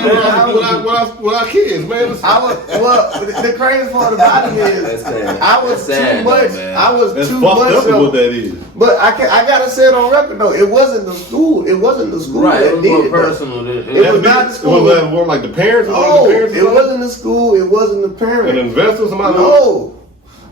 saying? With our kids, man. The crazy part about it is, I was too much. I was too much. That's what that is. But I gotta say it on record though. It wasn't the school. It wasn't the school right, that did it. Personal. It was not the school. Was that more like the parents? It wasn't the school. It wasn't the parents. An investor, somebody? No.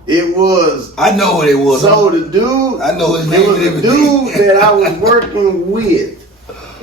It was. I know what it was. So the dude. I know his name. It was the dude that I was working with,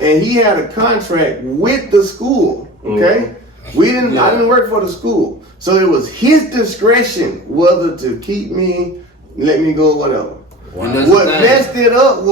and he had a contract with the school. Okay, I didn't work for the school, so it was his discretion whether to keep me, let me go, whatever. Wow. What messed it up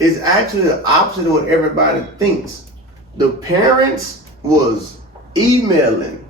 is actually the opposite of what everybody thinks. The parents was emailing,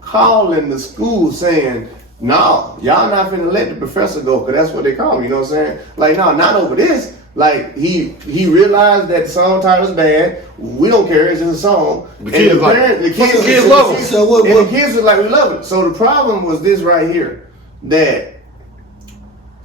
calling the school saying, no, y'all not finna let the professor go, because that's what they call me, you know what I'm saying? Like, no, not over this. Like, he realized that the song title's bad. We don't care, it's just a song. The kids love it. The kids love it. And the kids are like, we love it. So the problem was this right here, that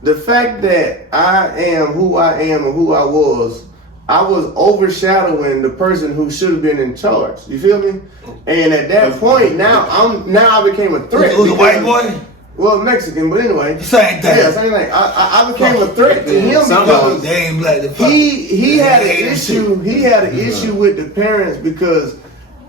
the fact that I am who I am and who I was overshadowing the person who should have been in charge. You feel me? And at that point, now I became a threat. It was a white boy? Well, Mexican, but anyway. Same thing. Yeah, same thing. I became a threat to him because he had an issue. He had an issue with the parents because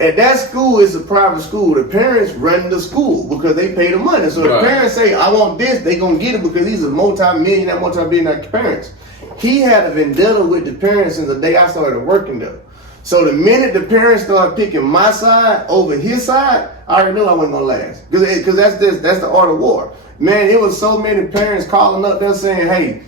at that school, it's a private school. The parents run the school because they pay the money. So the parents say, I want this, they gonna get it because these are multi-billionaire parents. He had a vendetta with the parents since the day I started working there. So the minute the parents started picking my side over his side, I already knew I wasn't gonna last. Because that's the art of war. Man, it was so many parents calling up there saying, hey,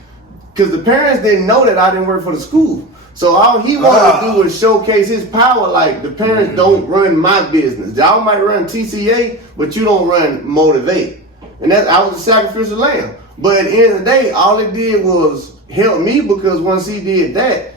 because the parents didn't know that I didn't work for the school. So all he wanted to do was showcase his power, like the parents don't run my business. Y'all might run TCA, but you don't run Motivate. And I was a sacrificial lamb. But at the end of the day, all it did was help me, because once he did that,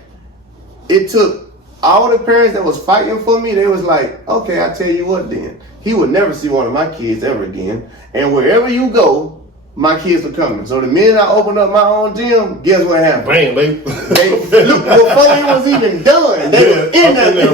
it took all the parents that was fighting for me, they was like, okay, I tell you what then. He would never see one of my kids ever again. And wherever you go, my kids are coming. So the minute I opened up my own gym, guess what happened? Bam, before it was even done, they were in there.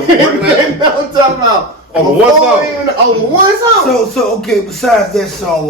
I'm talking about Over one song. Over one song. So okay. Besides that song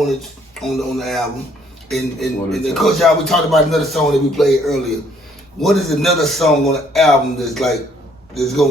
on the album, and of course, y'all, we talked about another song that we played earlier. What is another song on the album that's gonna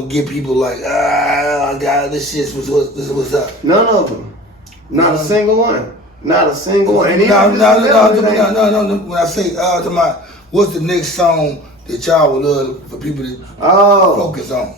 get people like, God, this what's up? None of them. Not a single one. Not a single one. And No. When I say what's the next song that y'all would love for people to focus on?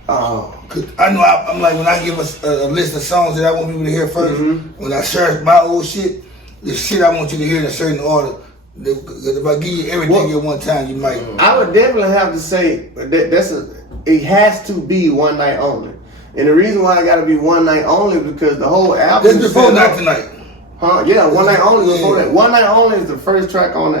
Cause I know I'm like, when I give a list of songs that I want people to hear first, when I search my old shit, the shit I want you to hear in a certain order. Because if I give you everything at one time, you might. I would definitely have to say it has to be One Night Only. And the reason why I gotta be One Night Only is because the whole album This before Not Tonight. Huh? Yeah, One Night Only before that. One Night Only is the first track on the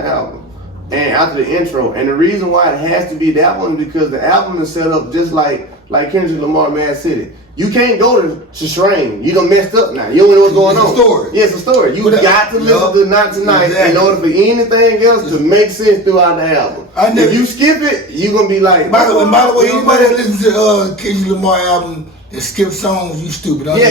album. And after the intro. And the reason why it has to be that one is because the album is set up just like Kendrick Lamar, Mad City. You can't go to Shrine. You done messed up now. You don't know what's going on. It's a story. Yeah, it's a story. You got to listen to Not Tonight in order for anything else to make sense throughout the album. If you skip it, you're going to be like... By the way, anybody that listens to Kendrick Lamar album and skip songs, you stupid. Yeah,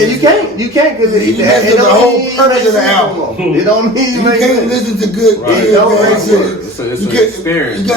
you can't because it the whole purpose of the album. It don't mean you can't listen to good. It's an experience. I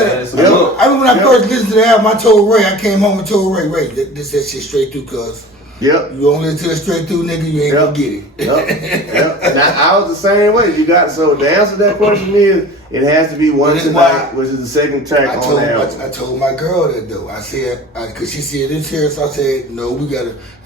remember when I first listened to the album, I told Ray, I came home and told Ray, this that shit straight through, cuz. Yep. You only listen to it straight through, nigga, you ain't gonna get it. Yep. And I was the same way. So the answer to that question is, it has to be One Tonight, which is the second track on the album. I told my girl that though. I said, cause she said this here, so I said, no, if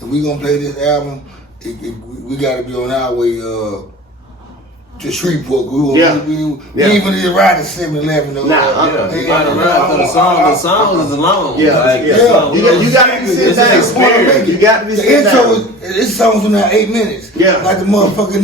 we gonna play this album, we gotta be on our way to Shreveport. We even need to ride to 7-Eleven. You gotta ride for the song. The song is long. You gotta be sitting down. You got to be sitting down. This song's in now 8 minutes. Yeah. Like the motherfucking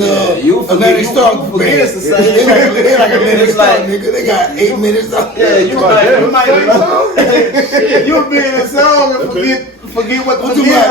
Atlantic Stark band. They like Atlantic Stark, nigga. They got 8 minutes. Yeah, you might you'll be in a song and forget what the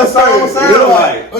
song sounds like.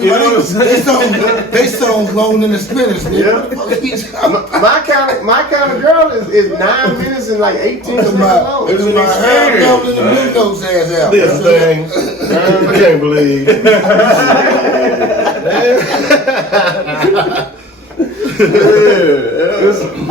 They songs longer than the Spinners, nigga. My kind of girl is 9 minutes and like 18 minutes long. It was my hair double in the Blue Notes ass out. This thing, I can't believe.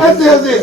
I tell this.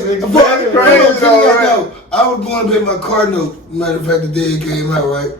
I was going to play my Cardinals. Matter of fact, the day it came out, right?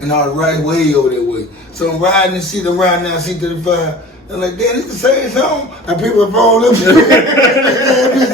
And I was riding way over that way. So I'm riding and shit. I'm riding down C-35. I'm like, damn, it's the same song. And people are falling up. It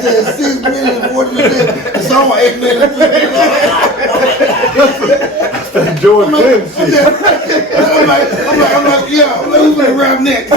said 6 minutes and 40 minutes. The song 8 minutes. Jordan Clinton shit. I'm like, who's gonna rap next?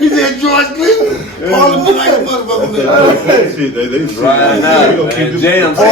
He said George Clinton. All of them like a motherfucker. They right now. Jam. I'm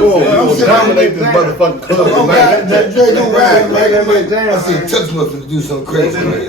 gonna dominate this motherfucking club tonight. Dre don't ride, right? I said, Touch Muffin to do something crazy, right?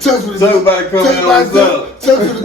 Touch with the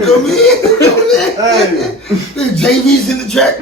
come in. JV's in the track.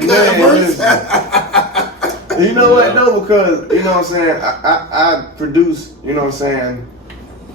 You know what though? Because you know what I'm saying, I produced, you know what I'm saying,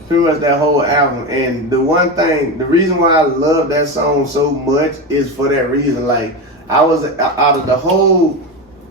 pretty much that whole album. And the reason why I love that song so much is for that reason. Like, I was out of the whole,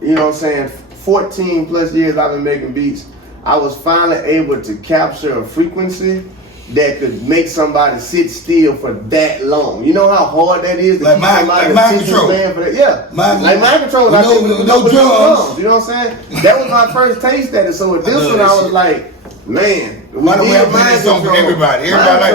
you know what I'm saying, 14 plus years I've been making beats, I was finally able to capture a frequency that could make somebody sit still for that long. You know how hard that is to like keep mind control. For that? Yeah, like mind control. No drums. You know what I'm saying? That was my first taste at it. So with this one, I was like, man. By the way, I play this song for everybody. Everybody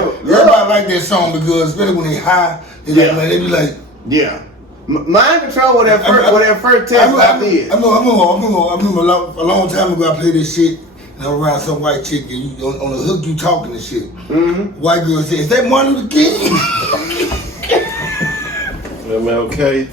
like that song because especially when they high, they be like, yeah. Mind control with that first test I did. I remember a long time ago I played this shit. And I'm around some white chick and you, on the hook you talking and shit. Mm-hmm. White girl said, "Is that Martin Luther King?" MLK.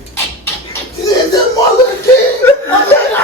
She said, "Is that Martin Luther King?" I said, "No."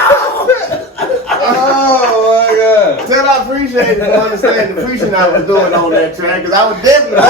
Oh my God! Tell I appreciate it for understanding the preaching I was doing on that track because I was definitely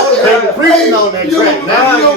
preaching on that track. Now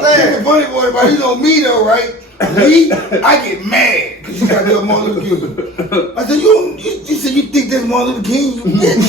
the funny part about me though, right? Me, I get mad because you got that Martin Luther King. I said, you said you think that's Martin Luther King, you bitch.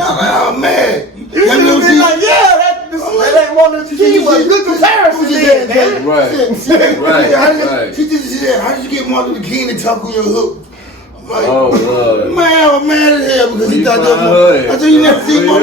I'm mad. You should have been like, yeah, that Martin Luther King was a good comparison. Right. She said, how did you get Martin Luther King to talk on your hook? I'm Like, oh, Lord. man, I was mad as hell because he thought that was. I said, you never seen one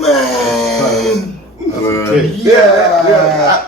man. Yeah.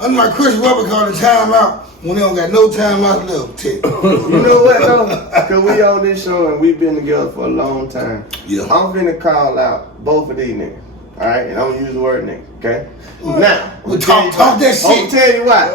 Under my Chris Rubber called the timeout when they don't got no timeout left. You know what though? Because we on this show and we've been together for a long time. Yeah. I'm finna call out both of these niggas. Alright? And I'm gonna use the word nigga, okay? Now, talk that shit. I'm gonna tell you why.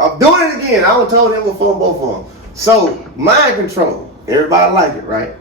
I'm doing it again. I done told him before, both of them. So, mind control. Everybody like it, right?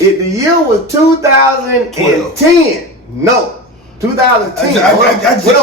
If the year was 2010, no. 2010. No,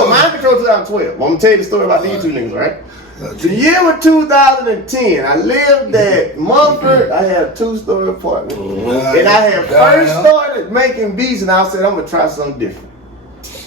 mind control 2012. I'm gonna tell you the story about these two niggas, right? The year was 2010. I lived at Mumford. I had a 2-story apartment. And I had first started making beats, and I said, I'm gonna try something different.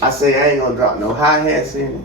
I said, I ain't gonna drop no hi-hats in it.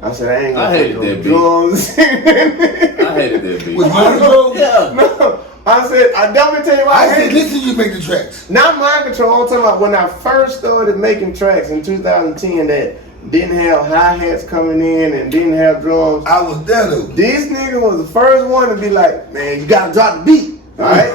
I said, I ain't gonna put no drums in it. I hated that beat. With mind control? Yeah. No. I said, I'm gonna tell you why I said, listen, you make the tracks. Not mind control. I'm talking about when I first started making tracks in 2010 that didn't have hi-hats coming in and didn't have drums. I was there though. This nigga was the first one to be like, man, you gotta drop the beat. Alright?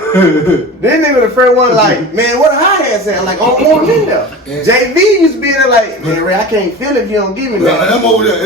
This nigga the first one like, man, what a hi-hat sound like on in there. JV used to be there like, man, Ray, I can't feel it if you don't give me that. And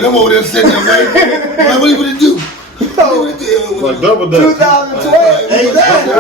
I'm over there sitting there, right? What are you gonna do? Like double dutch. 2012. Exactly.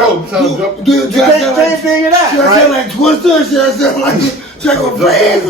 You can't figure it out. Should I sound like Twister? Should I sound like Checo Flash?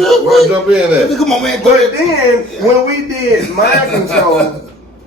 Jump in there. Come on, man. But then when we did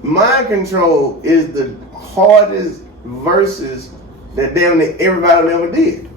Mind Control is the hardest verses that damn near everybody ever did.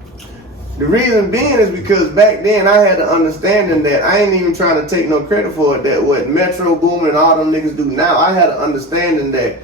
The reason being is because back then I had the understanding that I ain't even trying to take no credit for it, that what Metro Boomin and all them niggas do now, I had an understanding that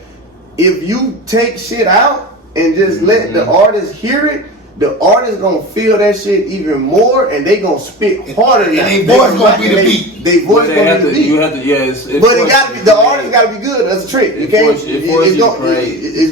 if you take shit out and just let the artist hear it, the artist gonna feel that shit even more, and they gonna spit harder. And they voice gonna be the beat. They voice gonna be the beat. You have to, yes. But it gotta be, the artist gotta be good. That's a trick. You can't. It's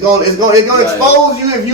gonna expose you if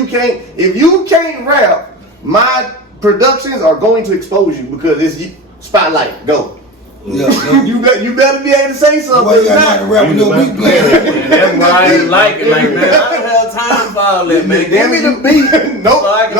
you can't rap. My productions are going to expose you because it's spotlight. Go. Yeah. You better be able to say something. Well, you gotta rap with no beat player. That's why I didn't like it. Like, man, I don't have time for all that, man. Give me the beat. Nope. Ride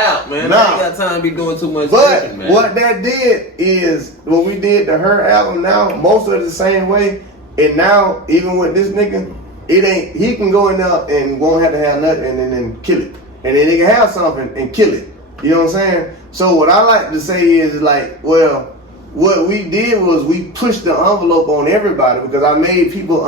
out, man. I ain't got time to be doing too much. But man. what that did is what we did to her album. Now most of it the same way, and now even with this nigga, it ain't. He can go in there and won't have to have nothing, and then kill it, and then he can have something and kill it. You know what I'm saying? So what I like to say is like, well, what we did was we pushed the envelope on everybody because I made people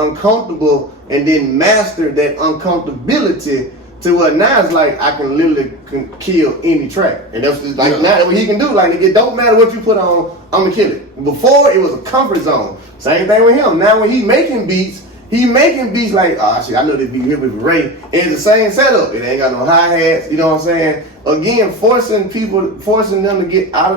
uncomfortable and then mastered that uncomfortability to what now it's like I can literally kill any track. And that's just like now what he can do. Like it don't matter what you put on, I'm gonna kill it. Before it was a comfort zone. Same thing with him. Now when he making beats like, oh shit, I know this beat with Ray. And it's the same setup. It ain't got no hi-hats, you know what I'm saying? Again, forcing them to get out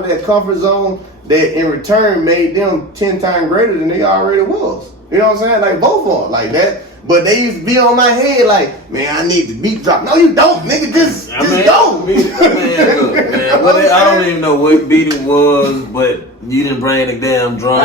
of that comfort zone that in return made them 10 times greater than they already was. You know what I'm saying? Like both of them, like that. But they used to be on my head like, man, I need the beat drop. No, you don't, nigga. Just go. Man, look, man. Well, I don't even know what beat it was, but you didn't bring the damn drum.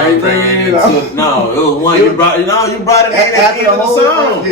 No, it was one you brought. You brought it in at the end of the song.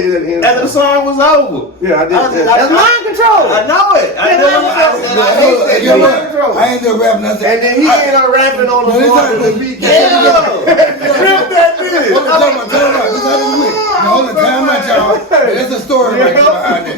After the song was over. Yeah, I did. That's mind control. I know it. I hate that. I ain't no rapping nothing. And then he ended up rapping on the floor with the beat. Rip that bitch. Hold on, time out, y'all. There's a story right there behind that.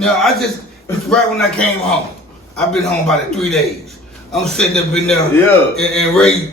Now, it's right when I came home. I've been home about 3 days. I'm sitting up in there, and Ray,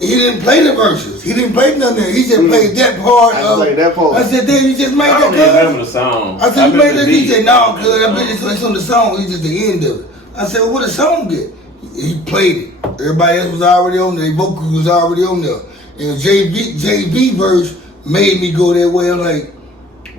he didn't play the verses. He didn't play nothing. He just played that part. I said, damn, you just made that. I don't remember the song. I said, you made that. He said, no, cuz I bet it's on the song. It's just the end of it. I said, well, what the song get? He played it. Everybody else was already on there. Vocals was already on there. And JB verse made me go that way. I'm like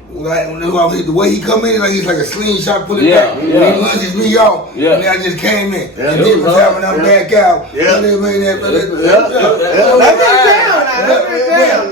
the way he come in, like he's like a slingshot, put it back. He lunges me off, and then I just came in. And then was having I'm back out. I said, damn,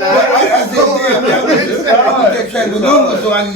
that track was over, so I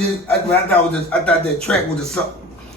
thought that track was a song.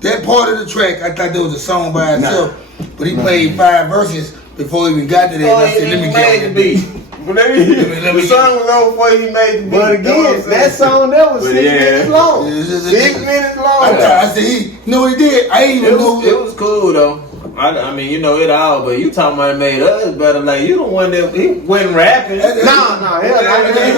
That part of the track, I thought there was a song by itself. But he played 5 verses before he even got to that. I said, let me get on the beat. But the song was over before he made the beat. But again, that song that was 6 minutes long. 6 minutes long. I said, you know what he did? I ain't even know. It was cool though. I mean, you know it all, but you talking about it made us better. Like you the one that he wasn't rapping. Nah, hell,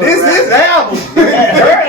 this is his album. Her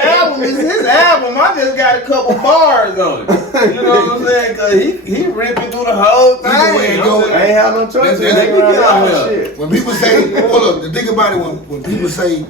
album is his album. I just got a couple bars on it. You know what I'm saying? Cause he ripping through the whole thing. I ain't have no choice. When people say, hold up, the thing about it, when people say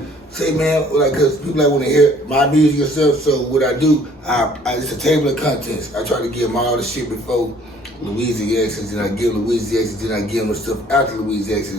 man, like, cause people like want to hear my music and stuff. So what I do, it's a table of contents. I try to give them all the shit before Louisianas, and I give them Louisianas, then I give them the stuff after Louisianas.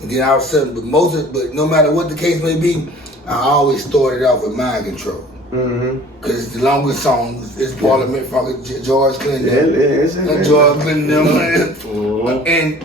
And then all of a sudden, but no matter what the case may be, I always started off with Mind Control. Cause it's the longest song. It's Parliament from George Clinton. George Clinton, and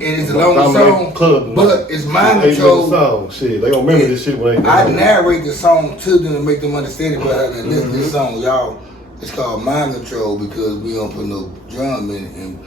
it's the longest song. But it's Mind Control. Shit, they gonna remember this shit when they. I narrate the song to them to make them understand it better. Than this song, y'all. It's called Mind Control because we don't put no drum in it, and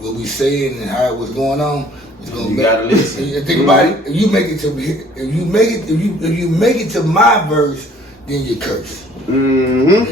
what we saying and how it was going on. It's gonna you gotta listen. Think about it. If you make it to me, if you make it to my verse, then you curse. And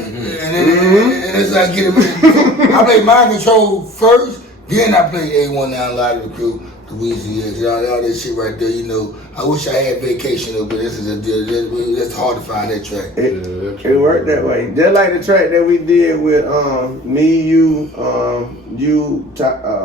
it's like getting ready. I play Mind Control first, then I play A19 Live of the Crew, Louisiana, all that shit right there. You know, I wish I had Vacation though, but that's hard to find that track. It worked that way. Just like the track that we did with me, you,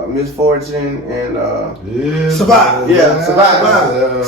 Misfortune, and Survive. Yeah, Survive.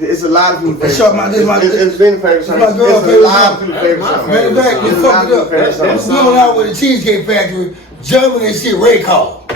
It's a lot of people's favorite song. It's been a favorite song. It's a lot of people's favorite song. Matter of fact, you fucked it up. That's going out with the Cheesecake Factory, jumping that shit Ray called.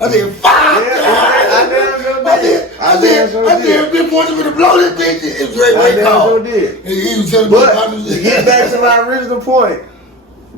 I said, fuck! I did. Been wanting me to blow this bitch. It was Ray called. But to get back to my original point,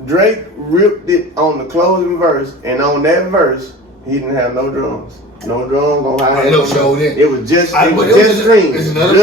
Drake ripped it on the closing verse, and on that verse, he didn't have no drums. No drums, no hi-hat. No show then. It was just strings. It's another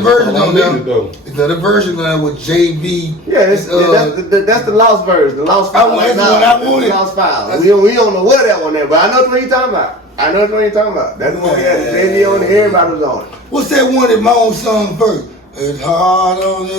version on there. It's another version on there with JB. Yeah, that's the lost version. The lost file. That's the one I wanted. Lost file. We don't know what that one is, but I know what you're talking about. That's the one we had JB on. Everybody was on it. What's that one that Moan sung first? It's hard on the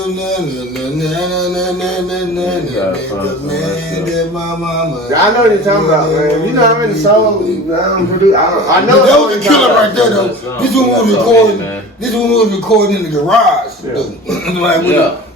my mama. I know what you're talking about, man. You know how many songs I know. That was a killer right there, though. This one was recording in the garage.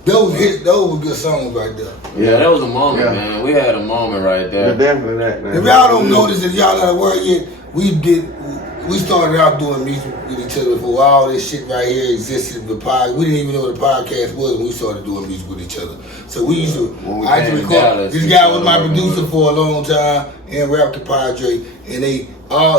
Those good songs right there. Yeah, that was a moment, man. We had a moment right there. Definitely that, man. If y'all don't notice, if y'all not aware yet, we started out doing music with each other before all this shit right here existed. We didn't even know what a podcast was when we started doing music with each other. So we used to, I used to record. This guy was my producer for a long time, and Rap Padre, and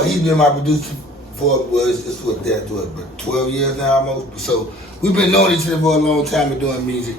he's been my producer for 12 years now almost. So we've been knowing each other for a long time and doing music.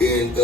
And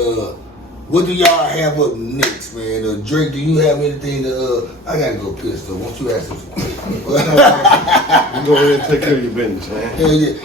what do y'all have up next, man? Drake, do you have anything to? I gotta go piss though. Won't you ask us a question? You go ahead and take care of your business, man.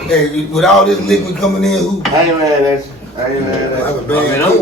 Hey, with all this liquid coming in, who? I ain't mad at you.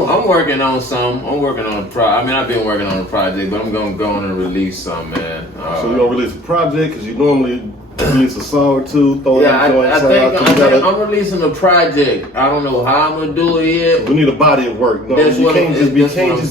I'm working on some. I'm working on a project. I mean, I've been working on a project, but I'm gonna go on and release some, man. So you gonna release a project because you normally release a song or two, throw I think I'm releasing a project. I don't know how I'm gonna do it yet. We need a body of work. No, you can't just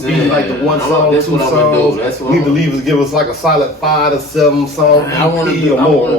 be like the one song, two songs. You need to give us like a solid 5 to 7 songs. I want to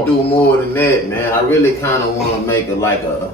do more than that, man. I really kind of want to make it like a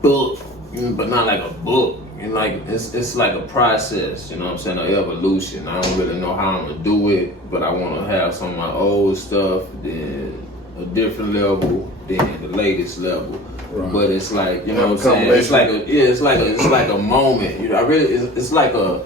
book, but not like a book. And like it's like a process, you know what I'm saying, an evolution. I don't really know how I'm gonna do it, but I want to have some of my old stuff, then a different level, then the latest level. Right. But it's like, you know what I'm saying, it's like a moment. You know, it's like a,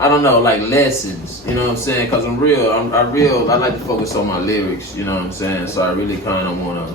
I don't know, like lessons. You know what I'm saying? Cause I like to focus on my lyrics. You know what I'm saying? So I really kind of want to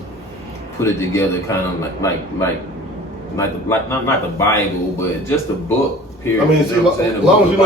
put it together, kind of like not the Bible, but just a book. Period. I mean, see, as long as you know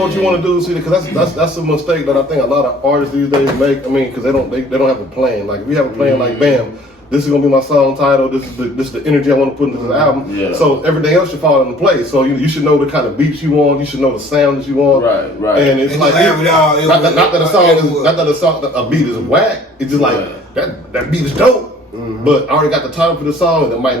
what you want to do, see, because that's a mistake that I think a lot of artists these days make. I mean, because they don't have a plan. Like if you have a plan, like bam, this is gonna be my song title. This is the energy I want to put into the album. Yeah. So everything else should fall into place. So you should know the kind of beats you want. You should know the sound that you want. Right. And it's like not that a beat is whack. It's just like that beat is dope. Mm-hmm. But I already got the title for the song, and it might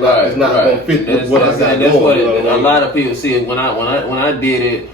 not. It's not gonna fit with what I got going. A lot of people see it when I did it.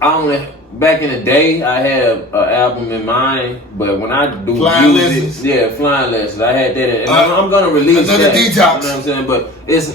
I only back in the day I had an album in mind, but when I do flying music, lessons. Flying lessons, I had that. And I'm gonna release another that. detox. You know what I'm saying? But it's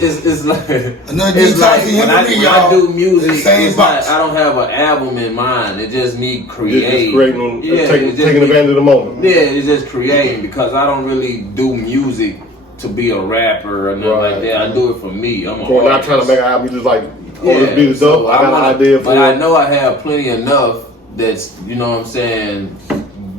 like another it's detox. like when I do music, it's like, I don't have an album in mind. It's just me creating. Taking advantage of the moment. Yeah, it's just creating because I don't really do music to be a rapper or nothing like that. I do it for me. I'm not trying to make an album. You just like, this beat is dope. I got an idea for it. But I know I have plenty enough that's, you know what I'm saying,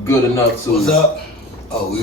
good enough to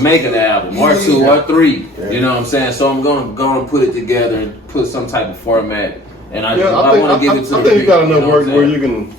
make an album or two or three. You know what I'm saying? So I'm gonna put it together and put some type of format. And I want to give it to I think you got enough work where you can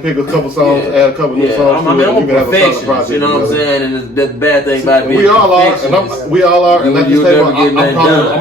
pick a couple songs, add a couple new songs. I'm a perfectionist, you know what I'm saying? And the bad thing about being we all are, and I'm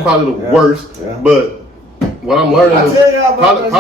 probably the worst, but what I'm learning is probably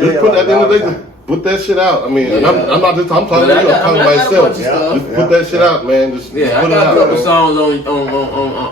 just put that in the day. Put that shit out. I mean, and I'm not just. I'm talking to you. I'm talking myself. Just put that shit out, man. Just put it out. I got a couple songs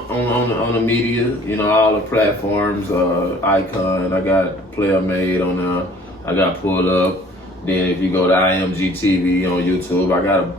on the media. You know, all the platforms. Icon. I got Player Made on there. I got Pull Up. Then if you go to IMG TV on YouTube, I got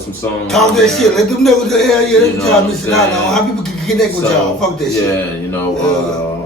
some songs. Talk that shit. Let them know what the hell y'all missing out on. How people can connect with y'all. Fuck that shit. Yeah, you know,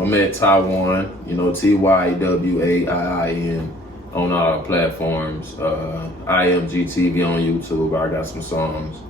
I'm at Ty Waiin. You know, TYWAIIN. On our platforms, IMG TV on YouTube. I got some songs.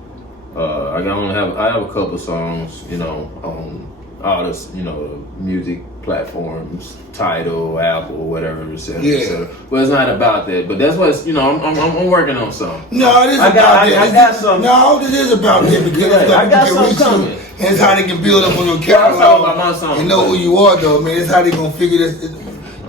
I have a couple songs, you know, on all this, you know, music platforms, Tidal, Apple, whatever, etc. But it's not about that. But that's what I'm working on something. No, it is about that. I got something. No, this is about that because I got something coming. And it's how they can build up on your catalog and know who you are, though, man. It's how they gonna figure this.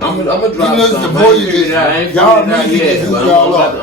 I'm gonna drop something. I ain't figured it out yet, but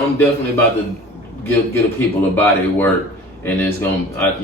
I'm definitely about to give the people a body to work, and it's gonna, I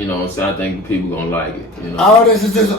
think people gonna like it. You know, all that shit is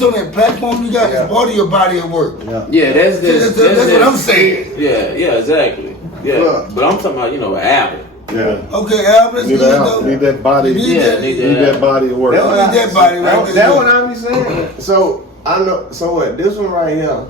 on that platform. You got is part of your body of work. Yeah, that's what I'm saying. Yeah, exactly. Yeah, but I'm talking about an album. Yeah. Okay, album. Need that body. Need that body of work. That body right there. That's what I be saying. So I know. So what? This one right here.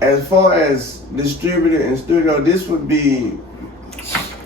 As far as distributor and studio, this would be,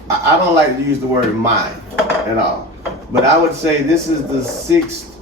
I don't like to use the word mine at all, but I would say this is the sixth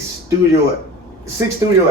studio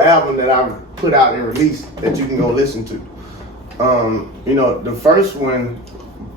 album that I've put out and released that you can go listen to. The first one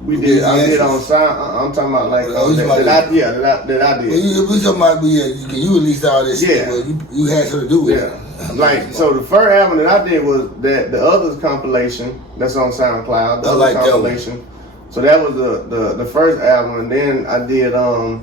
we did on sound. I'm talking about like that I did. We talking about you released all this shit, but you had something to do with it. Like, so the first album that I did was the OTHERZ compilation that's on SoundCloud. The OTHERZ compilation. So that was the first album, and then I did the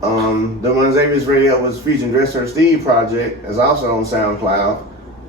one Xavier's Radio was featuring Dresser Steve project is also on SoundCloud,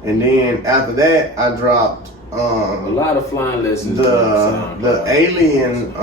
and then after that I dropped a lot of flying lessons. The Alien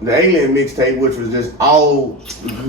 mixtape, which was just all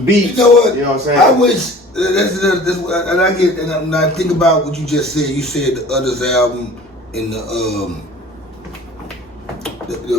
beats. You know what? You know what I'm saying? I wish. And I think about what you just said. You said the OTHERZ album and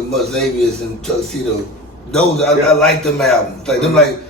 the Xavier's and Tuxedo. Those I like them albums. Like them like.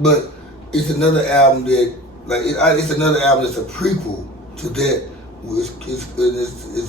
But it's another album that it's another album that's a prequel to that. It's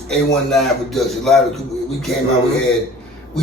A19 production. A lot of people we came out. We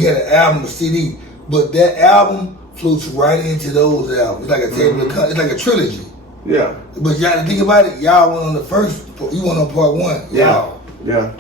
had an album, a CD, but that album floats right into those albums. It's like a table of it's like a trilogy. Yeah. But y'all think about it, y'all went on the first, you went on part one. Y'all. Yeah.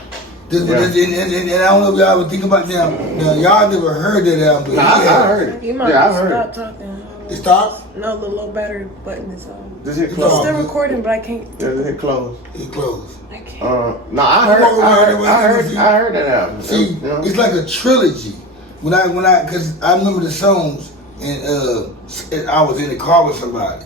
And I don't know if y'all would think about now y'all never heard that album. I heard it. You might stop talking. It stopped? No, the little battery button is on. Does it close? It's still recording, but I can't. Does it close? It closed. I can't. No, I heard that album. See, it's like a trilogy. Cause I remember the songs, and I was in the car with somebody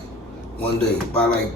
one day, about like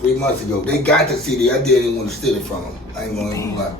3 months ago. They got the CD. I didn't want to steal it from them. I ain't gonna even lie.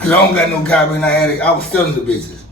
Cause I don't got no copy, and I was stealing the bitches.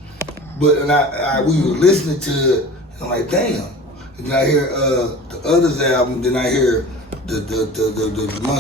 But we were listening to it, and I'm like, damn. then I hear the Others album, then I hear the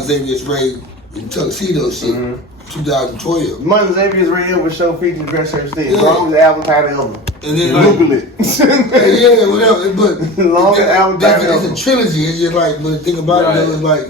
Xavier Rae and Tuxedo shit, 2012. Xavier Rae was show featured dress shirt still. Longest album title ever. And then Google it. yeah, whatever. But longest album title it's ever. a trilogy. It's just like, but the thing about it is like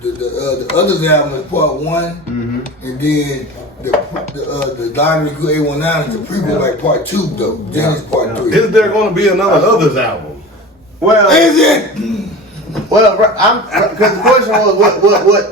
the Others album is part 1, and then the Lottery Good 819 is the prequel, like part 2 though. Then it's part 3. Is there going to be another Others album? Well, is it? Well, because the question was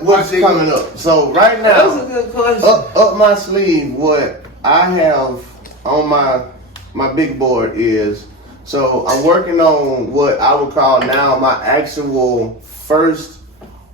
what's coming up. So right now, That was a good question. up my sleeve, what I have on my big board is, so I'm working on what I would call now my actual first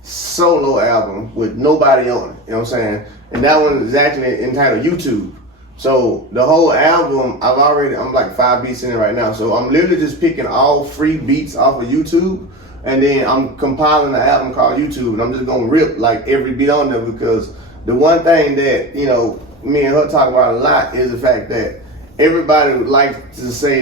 solo album with nobody on it. You know what I'm saying? And that one is actually entitled YouTube. So the whole album, I'm like 5 beats in it right now. So I'm literally just picking all free beats off of YouTube. And then I'm compiling an album called YouTube, and I'm just gonna rip like every beat on there, because the one thing that, you know, me and her talk about a lot is the fact that everybody would like to say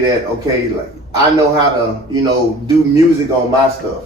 that, okay, like I know how to, you know, do music on my stuff.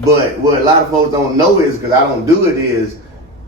But what a lot of folks don't know is, because I don't do it, is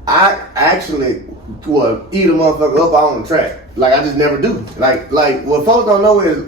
I actually will eat a motherfucker up on the track. Like I just never do. Like what folks don't know is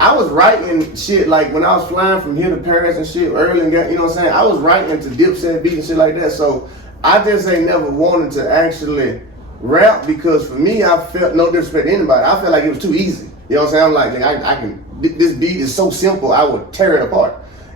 I was writing shit like when I was flying from here to Paris and shit early, and you know what I'm saying? I was writing to Dipset beats and shit like that. So I just ain't never wanted to actually rap, because for me, I felt, no disrespect to anybody, I felt like it was too easy. You know what I'm saying? I'm like I can, this beat is so simple, I would tear it apart.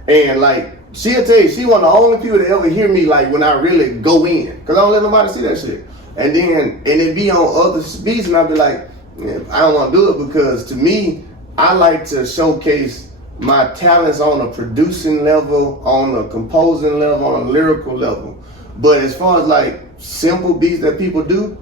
And like, she'll tell you, she one of the only people that ever hear me like when I really go in, because I don't let nobody see that shit. And then, it be on other beats, and I'll be like, I don't want to do it, because to me, I like to showcase my talents on a producing level, on a composing level, on a lyrical level. But as far as like simple beats that people do,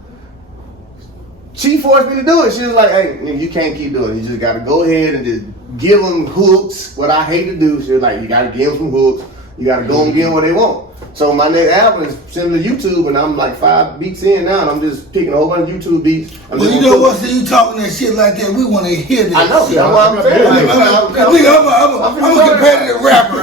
she forced me to do it. She was like, hey, you can't keep doing it. You just got to go ahead and just give them hooks. What I hate to do, she was like, you got to give them some hooks. You got to go and give them what they want. So my next album is similar to YouTube, and I'm like 5 beats in now, and I'm just picking a whole bunch of YouTube beats. Well, you know what? So you talking that shit like that, we want to hear that. I know. Shit. That's what I'm saying. I'm a competitive rapper. I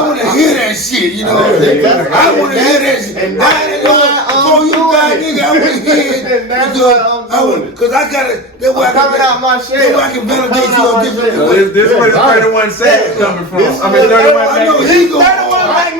want to hear that shit. You know what I'm saying? I want to hear that shit. And that's why I'm doing it. I want to hear it. That's why I'm doing it. Because I got to, that's why coming out my shell. That's why I can validate you on different ways. This is where the 31 Savage coming from. I mean, 31 I know he going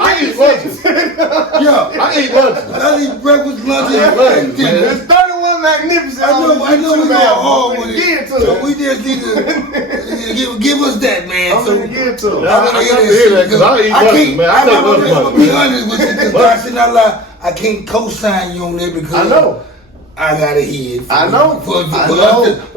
I eat lunches. Yeah, I eat lunches. I eat breakfast, lunch, and It's 31 Magnificent. I know we go hard with it. So So we just need to give us that, man. I'm gonna get to it. I got to hear that, because I eat lunches, man. I take I'm lunch gonna money. be honest with you, because I should not lie. I can't co-sign you on that, because I know. I gotta hear it. I know.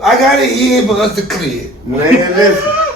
I gotta hear it for us to clear it. Man,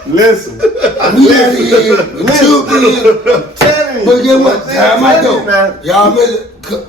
listen. We gotta hear it. Telling you. But get what? Time I go. Y'all,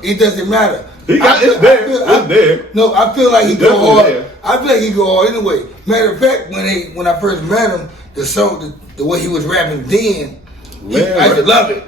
it doesn't matter. It's there. It's there. No, I feel like he go definitely hard. there. I feel like he go hard anyway. Matter of fact, when I first met him, the song, the way he was rapping then, I used to love it.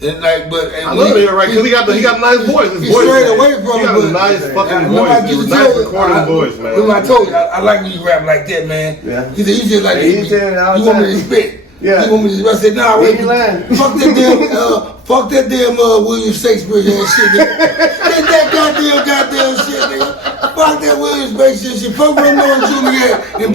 And like, but I love it, right? Because he got a nice voice. His He's voice, straight man. away from he got a nice fucking voice. He was a nice recording voice, man. Remember I told you, I like when you rap like that, man. Yeah. He said, you just like, Yeah, he said it all you the want me to time. spit. Yeah. You want me to spit. I said, nah, wait. He lying. Fuck that damn William Shakespeare ass shit, nigga. Get that goddamn shit, nigga. Fuck that William Shakespeare shit. Fuck Romeo and Juliet and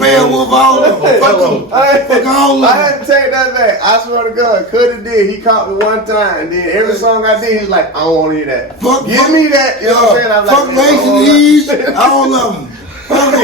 Beowulf, all of them. Fuck them. Fuck all of them. I had to take that back. I swear to God, Cuddy did. He caught me one time, and then every song I did, he's like, I don't want to hear that. Give me that. You know what I'm saying? I'm fuck like, Lace and Ease, all of them. Fuck them.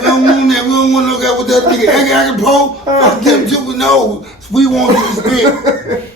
We don't want that. We don't want to look at what that nigga Edgar Poe. Fuck them too. No, we want you to spit.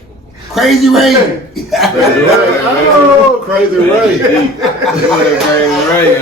Crazy Rae. Oh, Crazy Rae. Crazy Rae.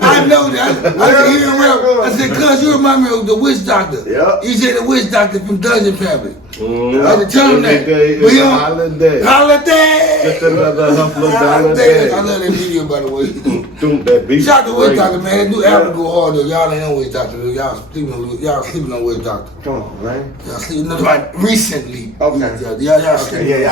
I know that. I hear him rap. I said, cuz you remind me of the witch doctor. Yep. He said the witch doctor from Dungeon Family. Mm-hmm. I had to tell him that. It's a holiday. Holiday. Just another holiday. I love that video, by the way. That beat. Shout out to Witch Doctor, man. That new album go hard, though. Y'all ain't know Witch Doctor, though. Y'all sleeping on Witch Doctor. Come on, man. Y'all sleeping like recently. Okay. Y'all sleeping. Yeah.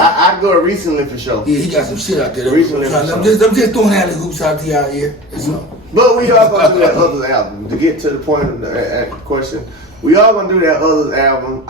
I go recently for sure. Yeah, he got some shit out there. Recently, I'm just throwing alley hoops out to y'all here. That's all. But we are going to that other album. To get to the point of the question, We are gonna do that Others album.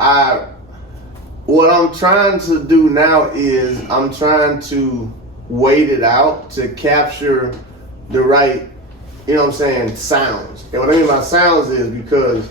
What I'm trying to do now is I'm trying to wait it out to capture the right, you know what I'm saying, sounds. And what I mean by sounds is because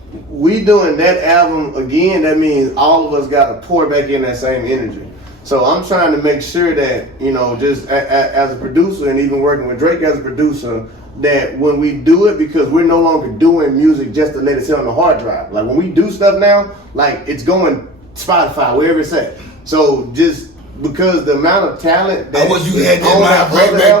we doing that album again, that means all of us got to pour back in that same energy. So I'm trying to make sure that, you know, just as a producer and even working with Drake as a producer, that when we do it, because we're no longer doing music just to let it sit on the hard drive. Like when we do stuff now, like it's going Spotify, wherever it's at. So just because the amount of talent that you had that mind right back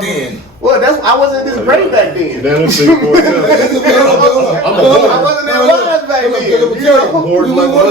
then. Well, I wasn't this great back then. I wasn't that wise back then.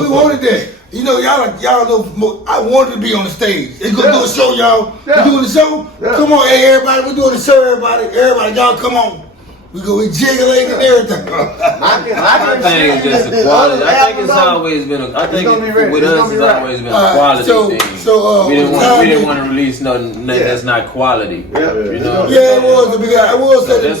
We wanted that. You know, y'all know. I wanted to be on the stage. It's gonna do a show, y'all. We doing the show. Come on, hey, everybody. We doing the show, everybody. Everybody, y'all, come on. We jiggling and everything. I think it's just a quality. I think it's always been. With us, it's always been a quality thing. So we didn't want to release nothing that's not quality. You know. Yeah, it was. I will say that's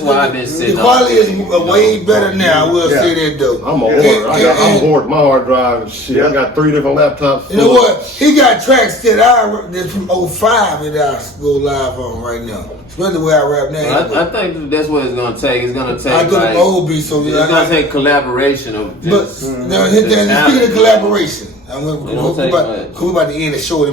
why I've been sitting. The quality is way better now. I will say that though. I'm on board. My hard drive. Shit, I got 3 different laptops. You know what? He got tracks that's from 05 that I go live on right now. Especially the way I rap now. I think that's what it's gonna take. It's gonna take. I go to old beats, so it's gonna take collaboration of. Just, speaking of collaboration, we about to end the show in a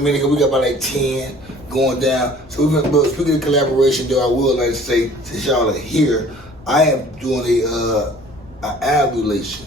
minute because we got about like 10 going down. So but speaking of collaboration, though, I would like to say, since y'all are here, I am doing an albulation,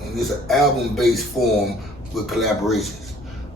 and it's an album-based form with collaborations.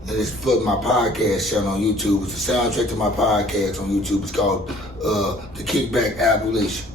And it's for my podcast channel on YouTube. It's a soundtrack to my podcast on YouTube. It's called The Kickback Albulation.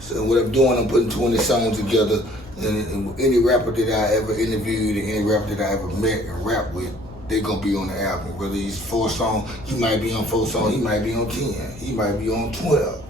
So what I'm doing, I'm putting 20 songs together, and any rapper that I ever interviewed and any rapper that I ever met and rapped with, they're gonna be on the album. Whether he's 4 songs, he might be on 4 songs, he might be on 10, he might be on 12.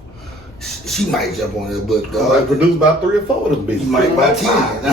She might jump on there, but I might produce about 3 or 4 of them beats. He might buy 10.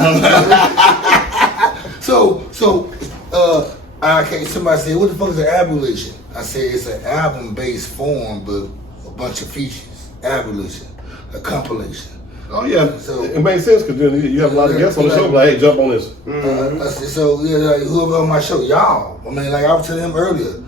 Okay, somebody said, what the fuck is an albulation? I said, it's an album-based form, but a bunch of features. Albulation, a compilation. Oh yeah, so it makes sense because you have a lot of guests on the show. Like, hey, jump on this. I said, so like, whoever on my show, y'all. I mean, like I was telling him earlier,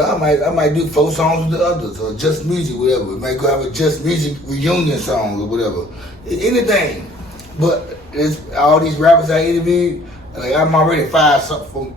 I might do 4 songs with the others or just music, whatever. We might go have a just music reunion song or whatever. Anything, but it's all these rappers I interviewed. Like I'm already 5 from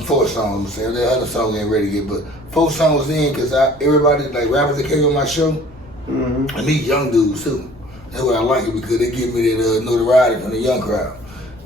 4 songs. I'm saying the other song ain't ready yet, but 4 songs in because everybody like rappers that came on my show. I meet young dudes too. That's what I like it because they give me that notoriety from the young crowd,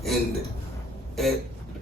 and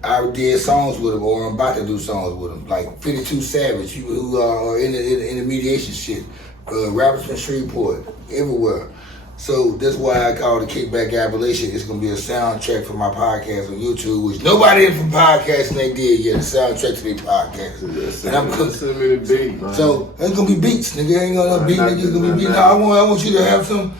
I did songs with them, or I'm about to do songs with them, like 52 Savage, people who are in the mediation shit, rappers from Shreveport, everywhere. So that's why I call it the Kickback Appellation. It's gonna be a soundtrack for my podcast on YouTube, which nobody from podcasting they did yet. A soundtrack to their podcast. And I'm cooking. So it's gonna be beats, nigga. Ain't gonna beat, nigga. It's gonna be beats. Now I want you to have some.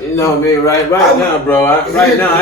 You know what I mean? Right now, bro. I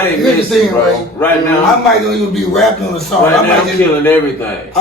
ain't missing, bro. Right now, I might not even be rapping on the song. Right now, I'm killing everything. I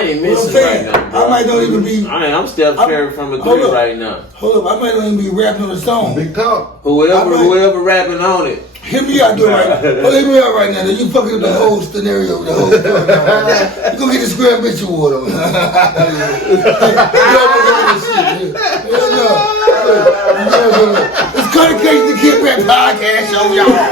ain't missing right now, bro. I might not even be. I'm Steph Curry from the 3 right now. Hold up, I might not even be rapping on the song. Big talk. Whoever rapping on it. Hear me out doing right now. Hear me out right now. You fucking up the whole scenario, the whole thing. You gonna get the square bitch award on it. It's Cutting Case the Kickback Podcast show, y'all.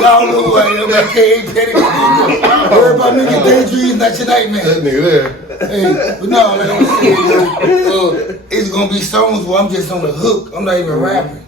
Y'all know who I am. That K.A. Petty. Everybody nigga daydreams, not your nightmare. That nigga there. Hey, but no, like I'm saying, it's gonna be songs where I'm just on the hook. I'm not even rapping.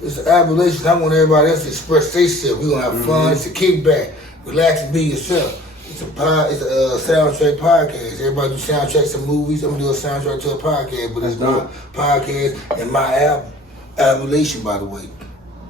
It's an abolition. I want everybody else to express themselves. We're gonna have fun. It's a kickback. Relax and be yourself. It's a soundtrack podcast. Everybody do soundtracks to movies. I'm gonna do a soundtrack to a podcast, but it's my podcast and my album. Abolition, by the way.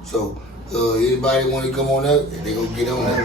So anybody want to come on up, they gonna get on that.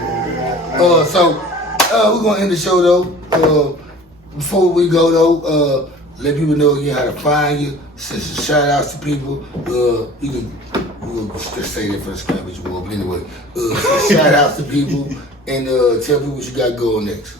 We're gonna end the show though. Before we go though, let people know again how to find you. Send some shout outs to people. We'll just say that for the scramble war, but anyway, shout outs to people and tell people what you got going next.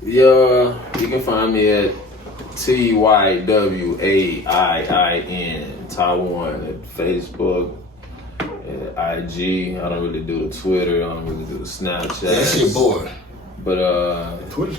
Yeah, you can find me at TYWAIIN Ty Waiin at Facebook, IG. I don't really do the Twitter. I don't really do the Snapchat. That's your boy. But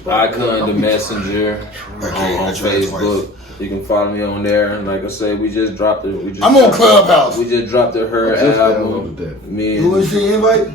Icon the Messenger on Facebook. You can follow me on there. And like I said, we just dropped it. I'm on Clubhouse. We just dropped her album. Me and who is the invite?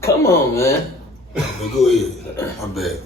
Come on, man. Go ahead. I'm back.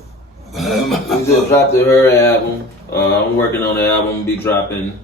We just dropped her album. I'm working on the album. Be dropping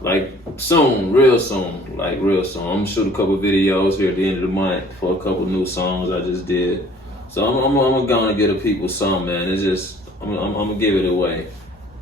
like soon, real soon. I'm gonna shoot a couple videos here at the end of the month for a couple new songs I just did. So I'm gonna get the people some, man. It's just I'm gonna give it away.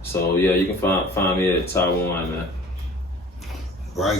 So yeah, you can find me at Ty Waiin, man.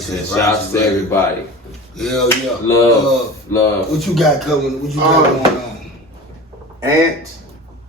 Shouts to everybody. Yeah. Love. What you got coming? What you got going on? Ant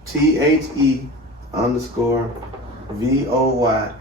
THE _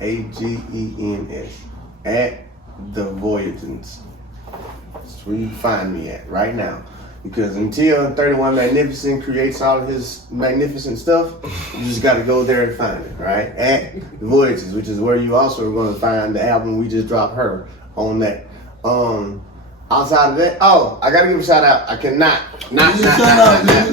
VOYAGENS at the Voyagens. That's where you find me at right now. Because until 31 Magnificent creates all of his magnificent stuff, you just got to go there and find it, right? At the Voyages, which is where you also are going to find the album we just dropped her on that. Outside of that, I got to give a shout out. I cannot.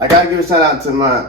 I got to give a shout out to my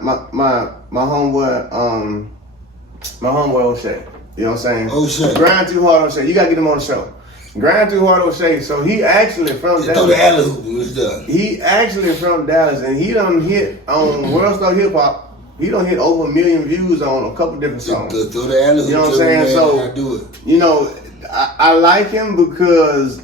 homeboy, O'Shea. You know what I'm saying? O'Shea. Grind Too Hard O'Shea. You got to get him on the show. Grind Too Hard O'Shea. So he actually from Dallas. Throw the alley-oop and it's done. He actually from Dallas, and he done hit on World Star Hip Hop. He done hit over 1 million views on a couple different songs. Throw the alley-oop. You know what I'm saying? So, do it. you know, I like him because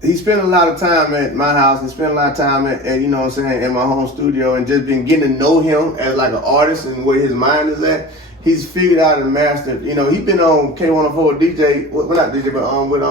he spent a lot of time at my house. He spent a lot of time at you know what I'm saying, in my home studio, and just been getting to know him as like an artist and where his mind is at. He's figured out and mastered. You know, he been on K104 DJ, well not DJ, but with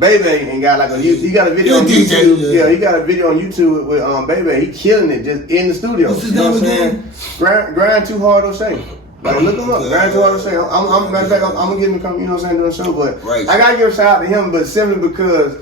Bebe, and got like he got a video on YouTube. Yeah, he got a video on YouTube with Bebe. He killing it just in the studio. What's his name again? Grind Too Hard O'Shea. Like look him up. Grind Too Hard O'Shea. I'm matter of fact, I'm gonna give him a come. You know what I'm saying, doing a show. But I gotta give a shout out to him, but simply because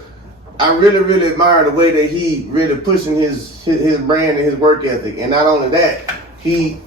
I really, really admire the way that he really pushing his brand and his work ethic, and not only that, he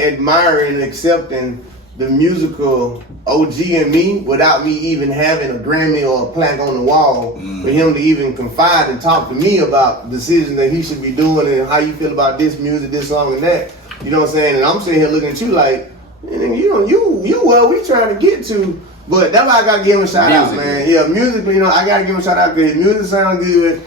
admiring and accepting the musical OG in me without me even having a Grammy or a plaque on the wall for him to even confide and talk to me about decisions that he should be doing and how you feel about this music, this song, and that. You know what I'm saying? And I'm sitting here looking at you like, you where we trying to get to. But that's why I gotta give him a shout out, man. Yeah, musically, you know, I gotta give him a shout out because his music sounds good.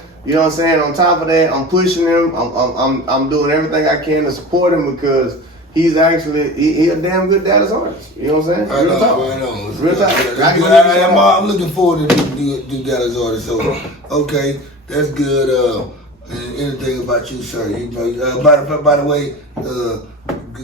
You know what I'm saying? On top of that, I'm pushing him. I'm doing everything I can to support him because he's actually he a damn good Dallas artist. You know what I'm saying? I know. Real talk. I'm looking forward to do Dallas artists. So okay, that's good. Anything about you, sir? You know, by the way,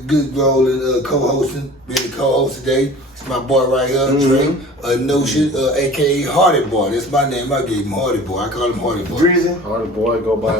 good role in co-hosting. Being the co-host today. It's my boy right here, Dre. Notion, aka Hardy Boy. That's my name. I gave him Hardy Boy. I call him Hardy Boy. Drizzy. Hardy Boy, go by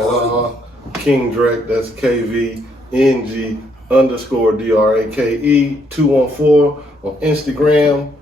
King Drake. That's KVNG _DRAKE 214 on Instagram.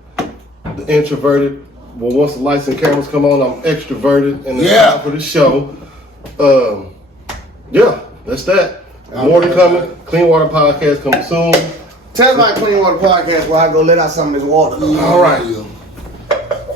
The introverted. Well, once the lights and cameras come on, I'm extroverted, and it's time for the show. That's that. Water coming. Clean Water Podcast coming soon. Tell me about Clean Water Podcast where I go let out some of this water. All right.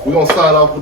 We're gonna start off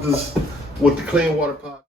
with the Clean Water Podcast.